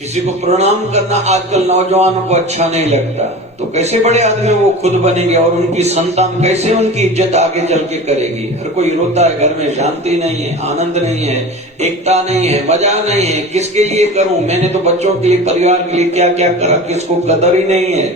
किसी को प्रणाम करना आजकल नौजवानों को अच्छा नहीं लगता, तो कैसे बड़े आदमी वो खुद बनेंगे और उनकी संतान कैसे उनकी इज्जत आगे चल के करेगी। हर कोई रोता है, घर में शांति नहीं है, आनंद नहीं है, एकता नहीं है, मजा नहीं है। किसके लिए करूं? मैंने तो बच्चों के लिए, परिवार के लिए क्या क्या करा, किसको कदर ही नहीं है,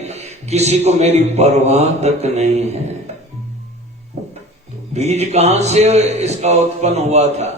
किसी को मेरी परवाह तक नहीं है। बीज कहां से इसका उत्पन्न हुआ था?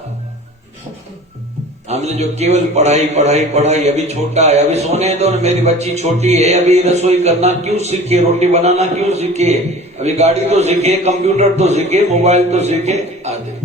हमने जो केवल पढ़ाई पढ़ाई पढ़ाई, अभी छोटा है, अभी सोने दो, मेरी बच्ची छोटी है, अभी रसोई करना क्यों सीखे, रोटी बनाना क्यों सीखे, अभी गाड़ी तो सीखे, कंप्यूटर तो सीखे, मोबाइल तो सीखे आदि।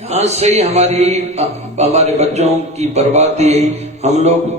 यहां से ही हमारे बच्चों की बर्बादी हम लोग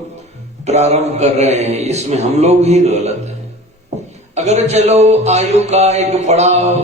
प्रारंभ कर रहे हैं। इसमें हम लोग ही गलत हैं। अगर चलो आयु का एक पड़ाव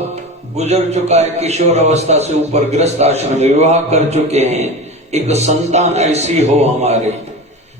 गुजर चुका है, किशोर अवस्था से ऊपर गृहस्थ आश्रम विवाह कर चुके हैं, एक संतान ऐसी हो हमारे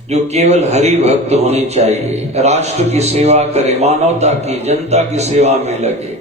जो केवल हरि भक्त होनी चाहिए, राष्ट्र की सेवा करे, मानवता की, जनता की सेवा में लगे।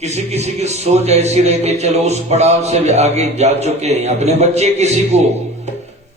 किसी किसी की सोच ऐसी रहती है, चलो उस पड़ाव से भी आगे जा चुके हैं, अपने बच्चे किसी को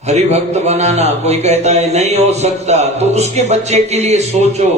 हरि भक्त बनाना, कोई कहता है नहीं हो सकता, तो उसके बच्चे के लिए सोचो,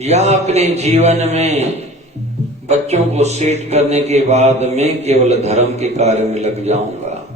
या अपने जीवन में बच्चों को सेट करने के बाद मैं केवल धर्म के कार्य में लग जाऊंगा।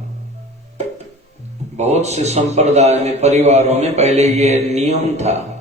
बहुत से संप्रदाय में, परिवारों में पहले ये नियम था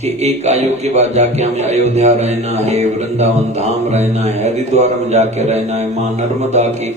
कि एक आयु के बाद जाके हमें अयोध्या रहना है, वृंदावन धाम रहना है, हरिद्वार में जाके रहना है, मां नर्मदा के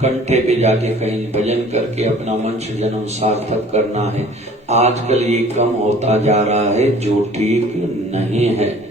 कंठे पे जाके कहीं भजन करके अपना मनुष्य जन्म सार्थक करना है। आजकल ये कम होता जा रहा है, जो ठीक नहीं है।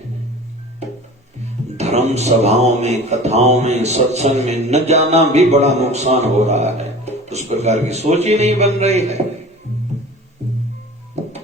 धर्म सभाओं में, कथाओं में, सत्संग में न जाना भी बड़ा नुकसान हो रहा है। उस प्रकार की सोच ही नहीं बन रही है।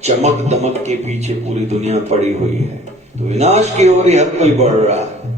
चमक दमक के पीछे पूरी दुनिया पड़ी हुई है, तो विनाश की ओर ही हर कोई बढ़ रहा है।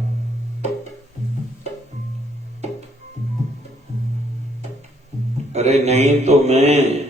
अरे नहीं तो मैं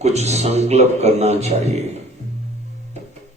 कुछ संकल्प करना चाहिए।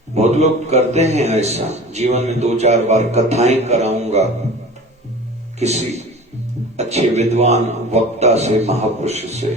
बहुत लोग करते हैं ऐसा, जीवन में 2-4 बार कथाएं कराऊंगा किसी अच्छे विद्वान वक्ता से, महापुरुष से।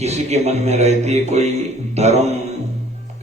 किसी के मन में रहती है कोई धर्म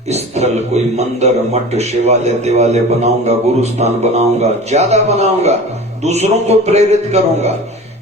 स्थल, कोई मंदिर, मठ, शिवालय देवालय बनाऊंगा, गुरुस्थान बनाऊंगा, ज्यादा बनाऊंगा, दूसरों को प्रेरित करूंगा।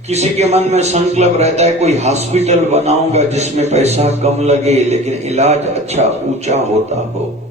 किसी के मन में संकल्प रहता है कोई हॉस्पिटल बनाऊंगा जिसमें पैसा कम लगे लेकिन इलाज अच्छा ऊंचा होता हो।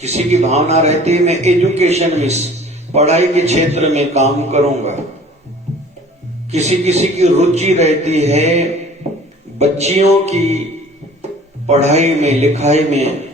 किसी की भावना रहती है मैं एजुकेशन में, पढ़ाई के क्षेत्र में काम करूंगा। किसी किसी की रुचि रहती है बच्चियों की पढ़ाई में, लिखाई में,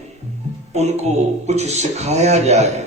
उनको कुछ सिखाया जाए।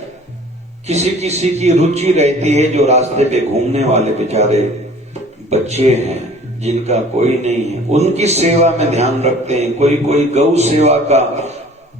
किसी किसी की रुचि रहती है जो रास्ते पे घूमने वाले बेचारे बच्चे हैं जिनका कोई नहीं है, उनकी सेवा में ध्यान रखते हैं। कोई कोई गौ सेवा का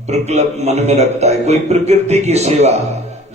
प्रकल्प मन में रखता है, कोई प्रकृति की सेवा।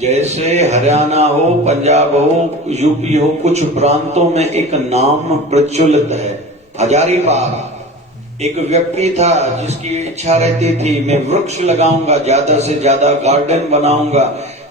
जैसे हरियाणा हो, पंजाब हो, यूपी हो, कुछ प्रांतों में एक नाम प्रचलित है, हजारीबाग। एक व्यक्ति था जिसकी इच्छा रहती थी मैं वृक्ष लगाऊंगा, ज्यादा से ज्यादा गार्डन बनाऊंगा,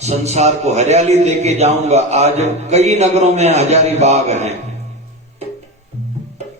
संसार को हरियाली देके जाऊंगा। आज कई नगरों में हजारीबाग हैं।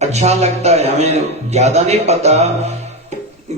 अच्छा लगता है, हमें ज्यादा नहीं पता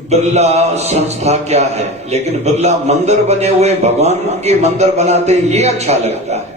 बिरला संस्था क्या है, लेकिन बिरला मंदिर बने हुए, भगवान के मंदिर बनाते हैं, ये अच्छा लगता है।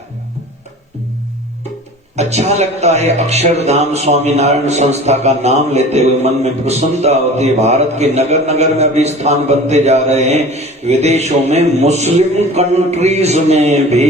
अच्छा लगता है अक्षरधाम स्वामीनारायण संस्था का नाम लेते हुए मन में प्रसन्नता होती है। भारत के नगर नगर में अभी स्थान बनते जा रहे हैं, विदेशों में, मुस्लिम कंट्रीज में भी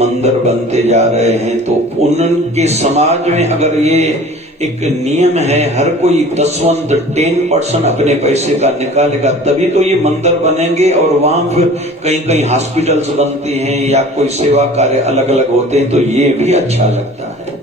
मंदिर बनते जा रहे हैं। तो उनके समाज में अगर ये एक नियम है, हर कोई 10% अपने पैसे का निकालेगा, तभी तो ये मंदिर बनेंगे और वहां फिर कहीं कहीं हॉस्पिटल्स बनती हैं या कोई सेवा कार्य अलग अलग होते हैं, तो ये भी अच्छा लगता है।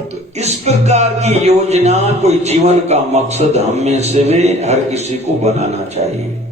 तो इस प्रकार की योजना कोई जीवन का मकसद हम में से भी हर किसी को बनाना चाहिए।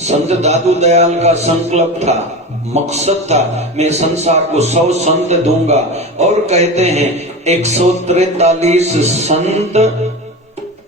संत दादू दयाल का संकल्प था, मकसद था, मैं संसार को 100 संत दूंगा। और कहते हैं 143 संत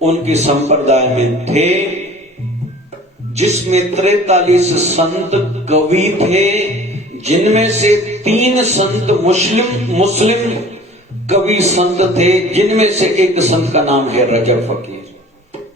उनके संप्रदाय में थे, जिसमें 43 संत कवि थे, जिनमें से 3 संत मुस्लिम कवि संत थे, जिनमें से एक संत का नाम है रजब फकीर।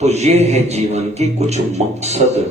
तो ये है जीवन की कुछ मकसद।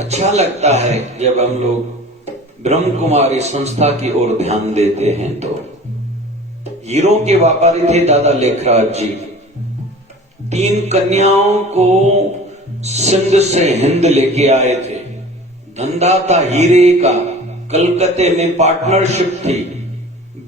अच्छा लगता है जब हम लोग ब्रह्म कुमारी संस्था की ओर ध्यान देते हैं। तो हीरों के व्यापारी थे दादा लेखराज जी। 3 कन्याओं को सिंध से हिंद लेके आए थे। धंधा था हीरे का, कलकत्ते में पार्टनरशिप थी,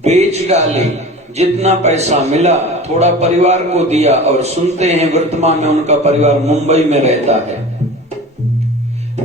बेच डाली। जितना पैसा मिला थोड़ा परिवार को दिया, और सुनते हैं वर्तमान में उनका परिवार मुंबई में रहता है।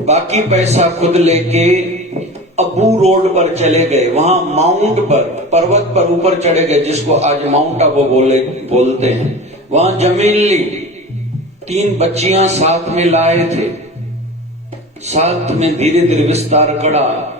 बाकी पैसा खुद लेके अबू रोड पर चले गए, वहां माउंट पर, पर्वत पर ऊपर चढ़े गए, जिसको आज माउंट आबू बोलते हैं। वहां जमीन ली, 3 बच्चियां साथ में लाए थे। साथ में धीरे धीरे विस्तार करा,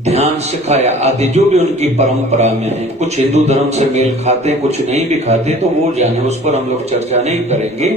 ध्यान सिखाया आदि, जो भी उनकी परंपरा में है। कुछ हिंदू धर्म से मेल खाते, कुछ नहीं भी खाते, तो वो जाने, उस पर हम लोग चर्चा नहीं करेंगे।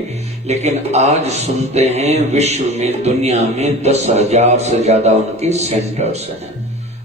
लेकिन आज सुनते हैं विश्व में, दुनिया में 10,000 से ज्यादा उनके सेंटर्स हैं।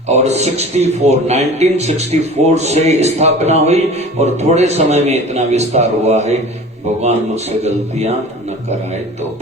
और 1964 से स्थापना हुई और थोड़े समय में इतना विस्तार हुआ है। भगवान मुझसे गलतियां न कराए तो।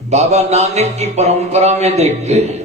बाबा नानक की परंपरा में देखते हैं,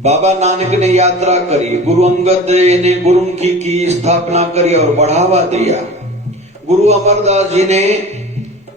बाबा नानक ने यात्रा करी, गुरु अंगद ने गुरुमुखी की स्थापना करी और बढ़ावा दिया। गुरु अमरदास जी ने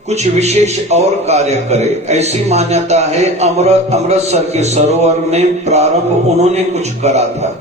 कुछ विशेष और कार्य करे। ऐसी मान्यता है अमृतसर के सरोवर में प्रारंभ उन्होंने कुछ करा था।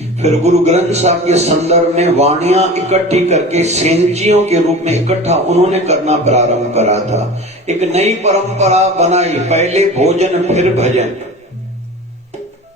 फिर गुरु ग्रंथ साहब के संदर्भ में वाणियां इकट्ठी करके सेंचियों के रूप में इकट्ठा उन्होंने करना प्रारंभ करा था। एक नई परंपरा बनाई, पहले भोजन फिर भजन।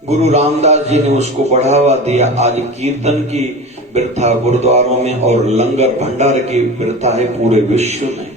गुरु रामदास जी ने उसको बढ़ावा दिया। आज कीर्तन की प्रथा गुरुद्वारों में और लंगर भंडार की प्रथा है पूरे विश्व में।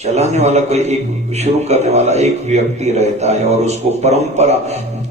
चलाने वाला कोई एक, शुरू करने वाला एक व्यक्ति रहता है और उसको परंपरा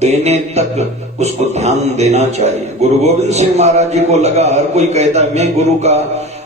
देने तक उसको ध्यान देना चाहिए। गुरु गोविंद सिंह महाराज जी को लगा हर कोई कहता है मैं गुरु का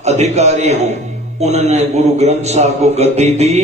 अधिकारी हूँ। उन्होंने गुरु ग्रंथ साहब को गद्दी दी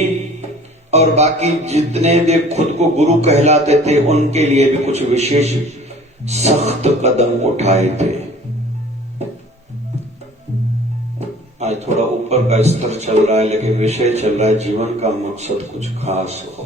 और बाकी जितने भी खुद को गुरु कहलाते थे उनके लिए भी कुछ विशेष सख्त कदम उठाए थे। आज थोड़ा ऊपर का स्तर चल रहा है, लेकिन विषय चल रहा है जीवन का मकसद कुछ खास हो।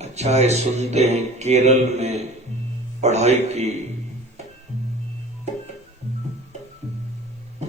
अच्छा है, सुनते हैं केरल में पढ़ाई की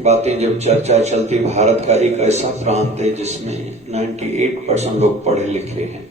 बातें जब चर्चा चलती, भारत का एक ऐसा प्रांत है जिसमें 98% लोग पढ़े लिखे हैं।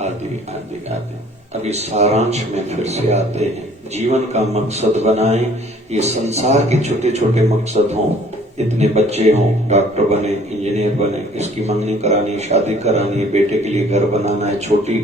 आदि आदि आदि। अभी सारांश में फिर से आते हैं। जीवन का मकसद बनाएं। ये संसार के छोटे छोटे मकसद हों, इतने बच्चे हों, डॉक्टर बने, इंजीनियर बने, इसकी मंगनी करानी, शादी करानी है, बेटे के लिए घर बनाना है, छोटी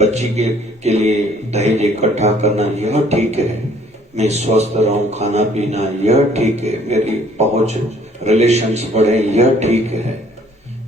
बच्ची के लिए दहेज इकट्ठा करना, यह ठीक है। मैं स्वस्थ रहूं, खाना पीना, यह ठीक है। मेरी पहुंच, रिलेशंस बढ़े, यह ठीक है।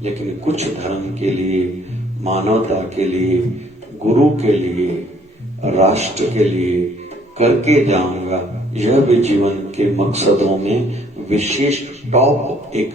लेकिन कुछ धर्म के लिए, मानवता के लिए, गुरु के लिए, राष्ट्र के लिए करके जाऊंगा, यह भी जीवन के मकसदों में विशेष टॉप एक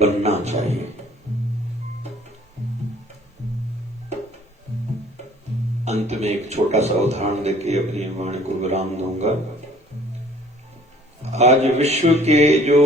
बनना चाहिए। अंत में एक छोटा सा उदाहरण देके अपनी वाणी को विराम दूंगा। आज विश्व के जो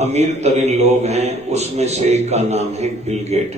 अमीर तरीन लोग हैं उसमें से एक का नाम है बिल गेट।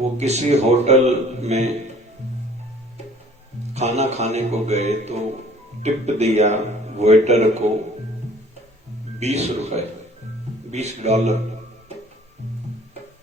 वो किसी होटल में खाना खाने को गए तो टिप दिया वेटर को $20।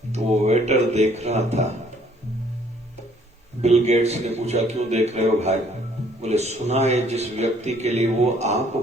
तो वो वेटर देख रहा था। बिल गेट्स ने पूछा क्यों देख रहे हो भाई? बोले सुना है जिस व्यक्ति के लिए वो आप हो,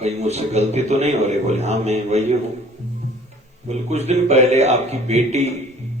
कहीं मुझसे गलती तो नहीं हो रही? बोले हाँ मैं वही हूं। बोले कुछ दिन पहले आपकी बेटी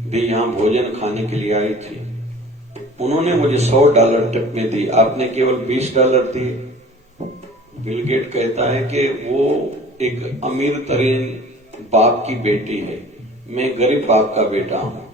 भी यहाँ भोजन खाने के लिए आई थी, उन्होंने मुझे $100 टिप में दी, आपने केवल $20 दिए। बिल गेट कहता है कि वो एक अमीर तरीन बाप की बेटी है, मैं गरीब बाप का बेटा हूं।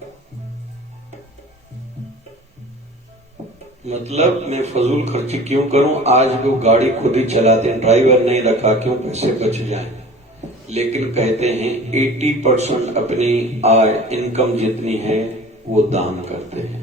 मतलब मैं फजूल खर्ची क्यों करूं? आज वो गाड़ी खुद ही चलाते हैं, ड्राइवर नहीं रखा, क्यों? पैसे बच जाएं। लेकिन कहते हैं 80% अपनी आय, इनकम जितनी है वो दान करते हैं।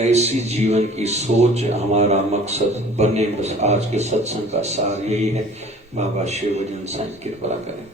ऐसी जीवन की सोच हमारा मकसद बने। बस आज के सत्संग का सार यही है। बाबा शिव भजन साईं कृपा करें।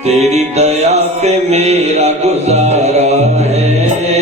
तेरी दया पे मेरा गुजारा है,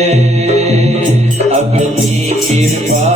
अपनी कृपा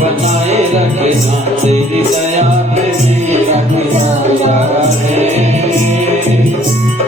बनाए रखना। तेरी दया पे मेरा गुजारा है,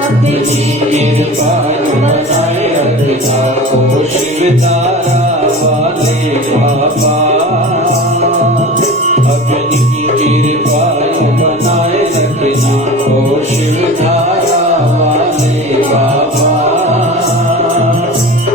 अपनी कृपा बनाए रखना। ओ शिव तारा वाले बाबा, अपनी कृपा बनाए रखना। ओ शिव तारा वाले बाबा,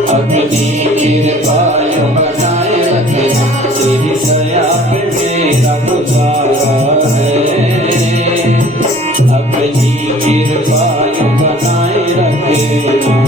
अपनी कृपा बनाए रखना। तेरी दया पे मेरा गुजारा है, अपनी कृपा बनाए रखना।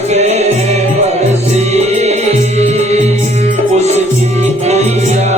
के बरसी, उसकी नैया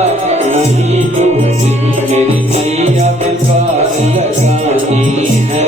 नहीं डूबती, मेरी नैया में पार लगानी है,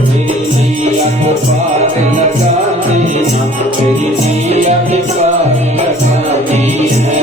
मेरी नैया को पार लगा देना, मेरी नैया में पार लगानी है,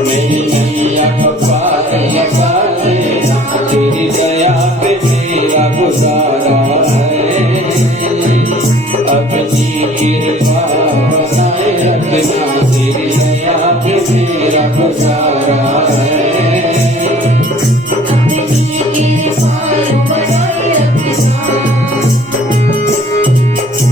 मेरी नैया को पार लगा देना, तेरी दया पे मेरा गुजारा है, अपनी कृपा बनाए रखना, तेरी दया पे मेरा गुजारा है।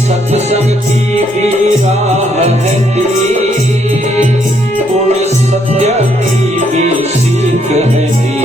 सत्संग की भी राह दी, तूने सत्य की भी सीख दी,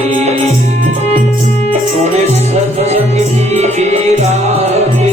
तूने सत्संग की भी राह दी,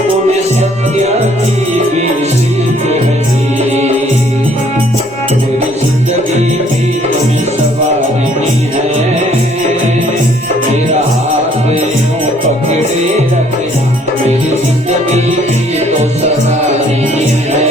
तूने सत्य की भी सीख दी, तेरी जिंदगी भी तुम्हें सवारनी है, मेरा हाथ यूं पकड़े रखना, मेरी जिंदगी भी तो सवारनी है,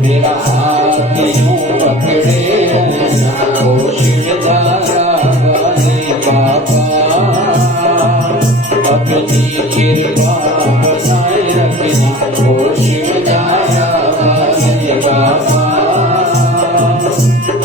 मेरा हाथ यूं पकड़े रहना, ओ शिवदारा वाले बाबा, अपनी कृपा बनाए रखना, ओ शिवदारा वाले बाबा,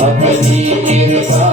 अपनी कृपा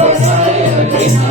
बनाए रखना।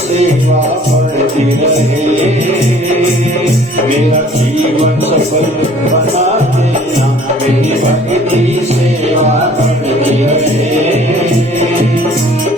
सेवा बढ़ती रहे, मेरा जीवन सफल बना देना, मेरी भक्ति सेवा बढ़ती रहे,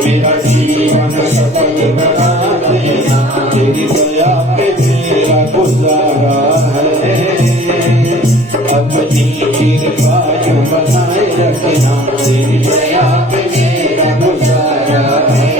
मेरा जीवन सफल बना देना, तेरी दया पे मेरा गुजारा है, अपनी कृपा बनाए रखना, तेरी दया पे मेरा गुजारा है।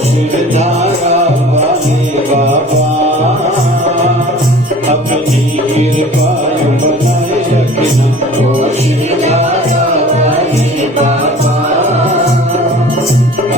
शिवदारा वाले बाबा, अपनी कृपा बनाए रखना, ओ शिवदारा वाले बाबा,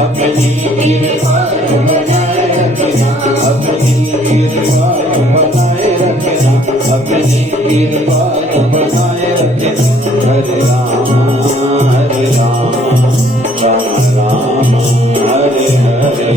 अपनी कृपा बनाए रखना, अपनी कृपा बनाए रखना, अपनी कृपा बनाए रखना। हरे राम हरे राम, राम राम हरे हरे,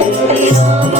हरे राम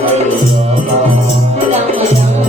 हरे राम, राम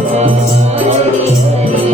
राम हरे हरे,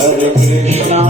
हरे कृष्णा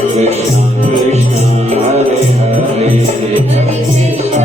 कृष्णा कृष्णा हरे हरे, हरे कृष्णा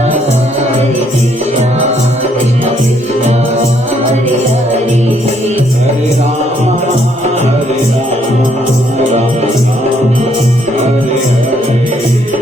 कृष्णा कृष्णा हरे हरे, हरे राम हरे राम, राम राम हरे हरे,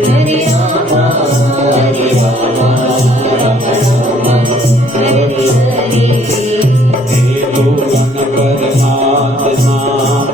हरे राम हरे राम, राम राम हरे हरे। हे भुवन परमात्मा,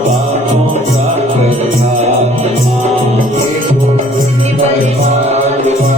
पापों का करनात्मा, हे भुवन परमात्मा,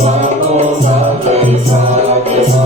पापों का करनात्मा,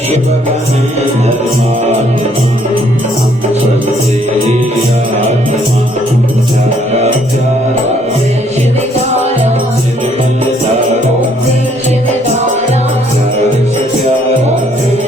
शिव बने धर्मात्मा, हम सब तेरी आत्मा, प्यारा प्यारा शिव तारा, शिव मन तारा, शिव तारा, प्यार से प्यारा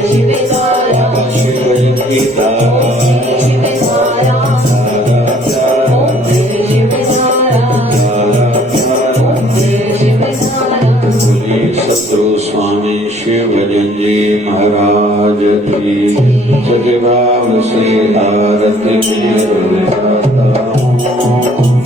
शिव तारा, शिव की तारा, शिव तारा, प्यारा प्यारा शिव तारा, प्यारा प्यारा शिव तारा। बोलिए सद्गुरु स्वामी शिव भजन जी महाराज की सगे भाव से आरती में रुझ जाता हूँ।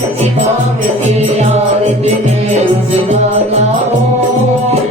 सगे भाव से आरती में रुझ जाता हूँ।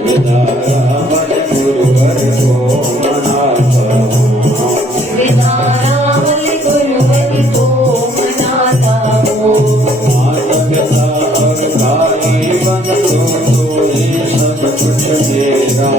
शिवदारा मन गुरुवर को मनाता हूँ। शिवदारा मन गुरुवर को मनाता हूँ। माता पिता और भाई बंधु सब कुछ मेरा।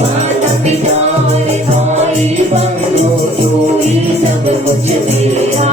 माता पिता और भाई बंधु तू ही सब कुछ मेरा।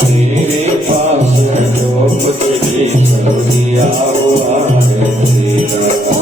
तेरे पास जो कुछ भी कर दिया हुआ है तेरा। ओ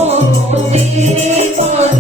तेरे पास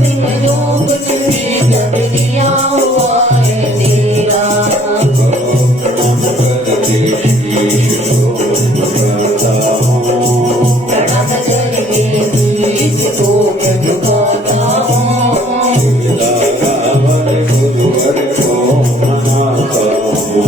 जो कुछ भी कर दिया हुआ है तेरा। प्रणाम करके शीश को झुकाता हूँ। प्रणाम करके शीश को झुकाता हूँ। शिवदारा वर गुरुवर को मनाता हूँ।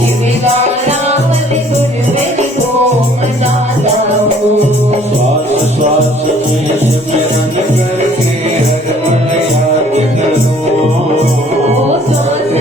शिवदारा वर गुरुवर को मनाता हूँ। श्वास श्वास में सिमरन करके हर मन याद करूँ। श्वास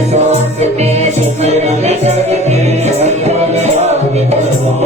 श्वास में सिमरन करके हर मन याद करूँ।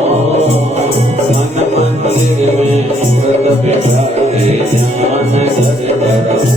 मन मंदिर में व्रत बिठाए ध्यान धर करूँ।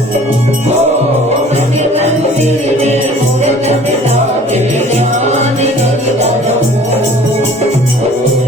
मन मंदिर में व्रत बिठाए ध्यान धर करूँ।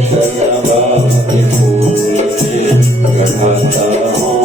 शरणाबाद के फूल में गढ़ाता हूँ।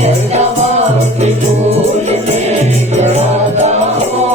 शरणाबाद के फूल में गढ़ाता हूँ।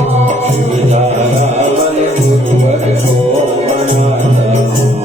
शिवदारा वर गुरुवर को मनाता हूँ।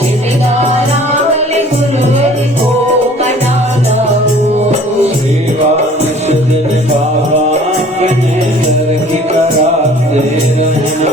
शिवदारा वर गुरुवर को मनाता हूँ। सेवा निश दिन बाबा अपने दर की कराते रहना।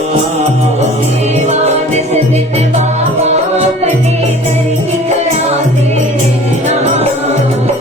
सेवा निश दिन बाबा अपने दर की कराते रहना।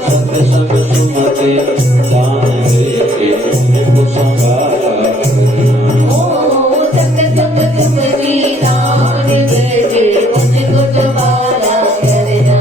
सत्संग सुमते दान देके उनको संभाला करना। ओ सत्संग सुमते दान देके उनको संभाला करना।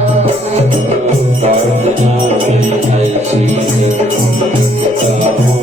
प्रार्थना में ऐसी रखता हूँ।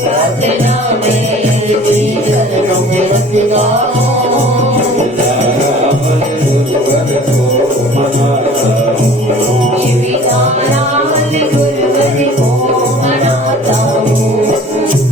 प्रार्थना में ऐसी रखता हूँ। शिवदारा वर गुरुवर को मनाता हूँ। शिवदारा वर गुरुवर को मनाता हूँ।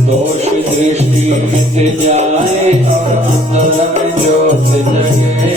दोष दृष्टि मिट जाए और अंदर में ज्योत जगे।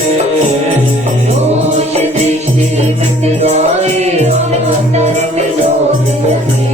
दोष दृष्टि मिट जाए और अंदर में ज्योत जगे।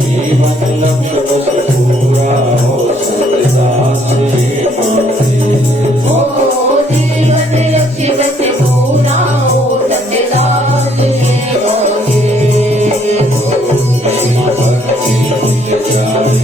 जीवन लक्ष्य बस पूरा हो सदा से मांगे। ओ जीवन लक्ष्य बस पूरा हो सदा से मांगे। प्रेम भक्ति मिल जाए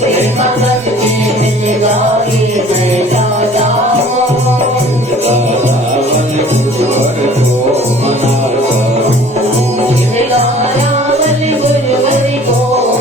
प्रेम भक्ति मिल जाए मैं जाता हूँ। शिवदारा वर गुरुवर को मनाता हूँ। शिवदारा वर गुरुवर को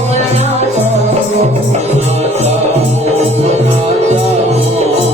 मनाता हूँ। मनाता हूँ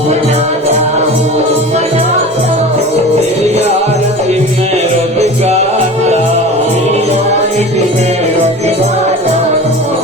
मनाता हूँ मनाता हूँ। तेरी आरती में रब गाता हूँ। तेरी आरती में रब गाता हूँ।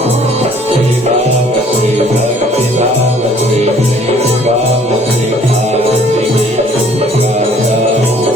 तेरी भाव से भक्ति भाव से प्रेम भाव से आरती में रब गाता हूँ।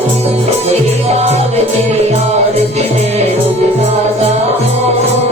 तेरी भाव से आरती में रब गाता हूँ।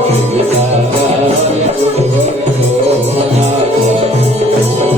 शिवदारा वर गुरुवर को मनाता हूँ।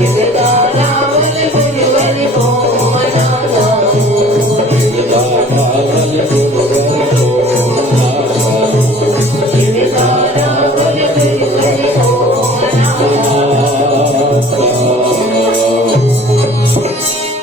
शिवदारा वर गुरुवर को मनाता हूँ। शिवदारा वर गुरुवर को मनाता हूँ। शिवदारा वर गुरुवर को मनाता हूँ।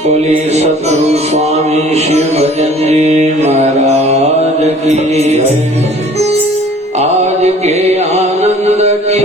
बोले सतगुरु स्वामी शिव भजन जी महाराज की आज के आनंद की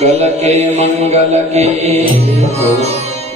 कल के मंगल की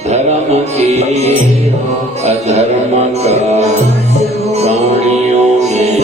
धर्म की अधर्म का प्राणियों में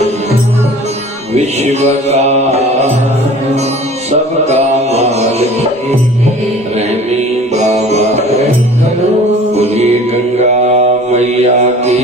विश्व का सबका मालिक रहमी बाबा है। बोलिए गंगा मैया की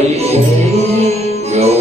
गौ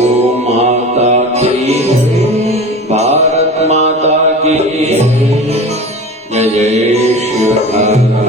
जय शिवधारा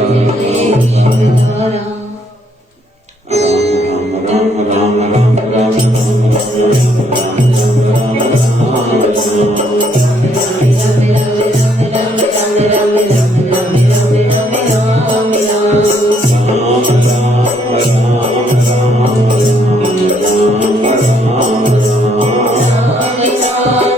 राम राम राम राम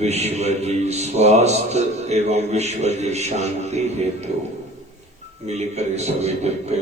विश्वजी स्वास्थ्य एवं विश्वजी शांति हेतु मिलकर सभी जपे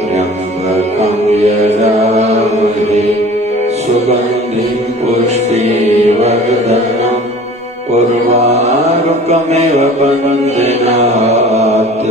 त्र्यंबकं यजामहे सुगंधिं पुष्टिवर्धनम् उर्वारुकमिव बन्धनात्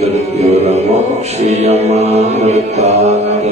मृत्युर्मोक्षयमामृतात्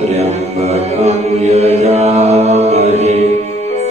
त्र्यंबकं यजामहे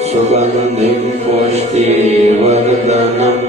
सुगंधिं पुष्टिवर्धनम्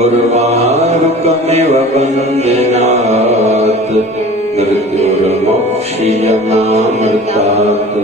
उर्वारुकमिव बन्धनात् मृत्युर्मोक्षयमामृतात्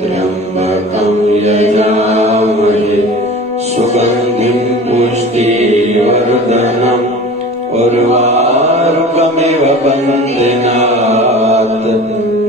त्र्यंबकं यजामहे सुगंधिं पुष्टिवर्धनम् उर्वारुकमिव बन्धनात्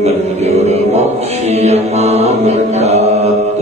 मृत्युर्मोक्षयमामृतात्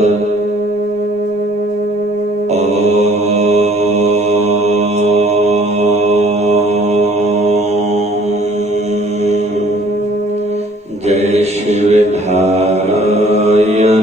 जय शिवधाराय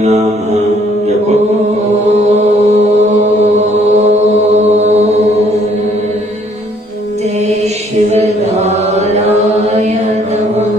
नमः। जपो शिवधाराय नमः।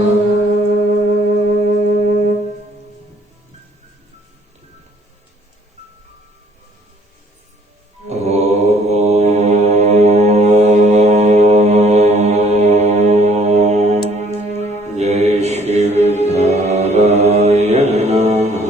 जय शिवधाराय नमः।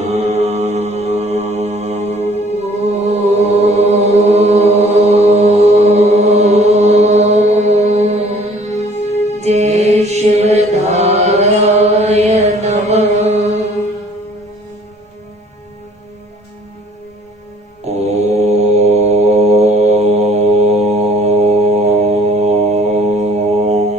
जय शिवधाराय नमः।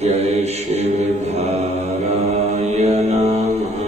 जय शिवधाराय नमः।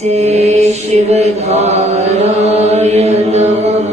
जय शिवधाराय नमः।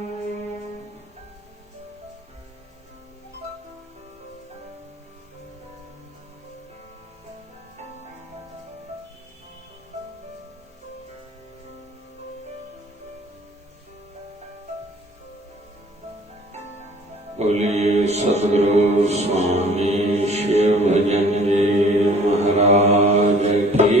बोलिए सद्गुरु स्वामी शिव भजन जी महाराज की।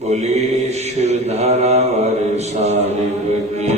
बोलिए शिवधारा वाले साहिब की।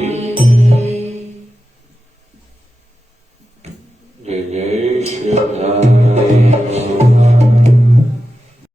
जय जय शिवधारा।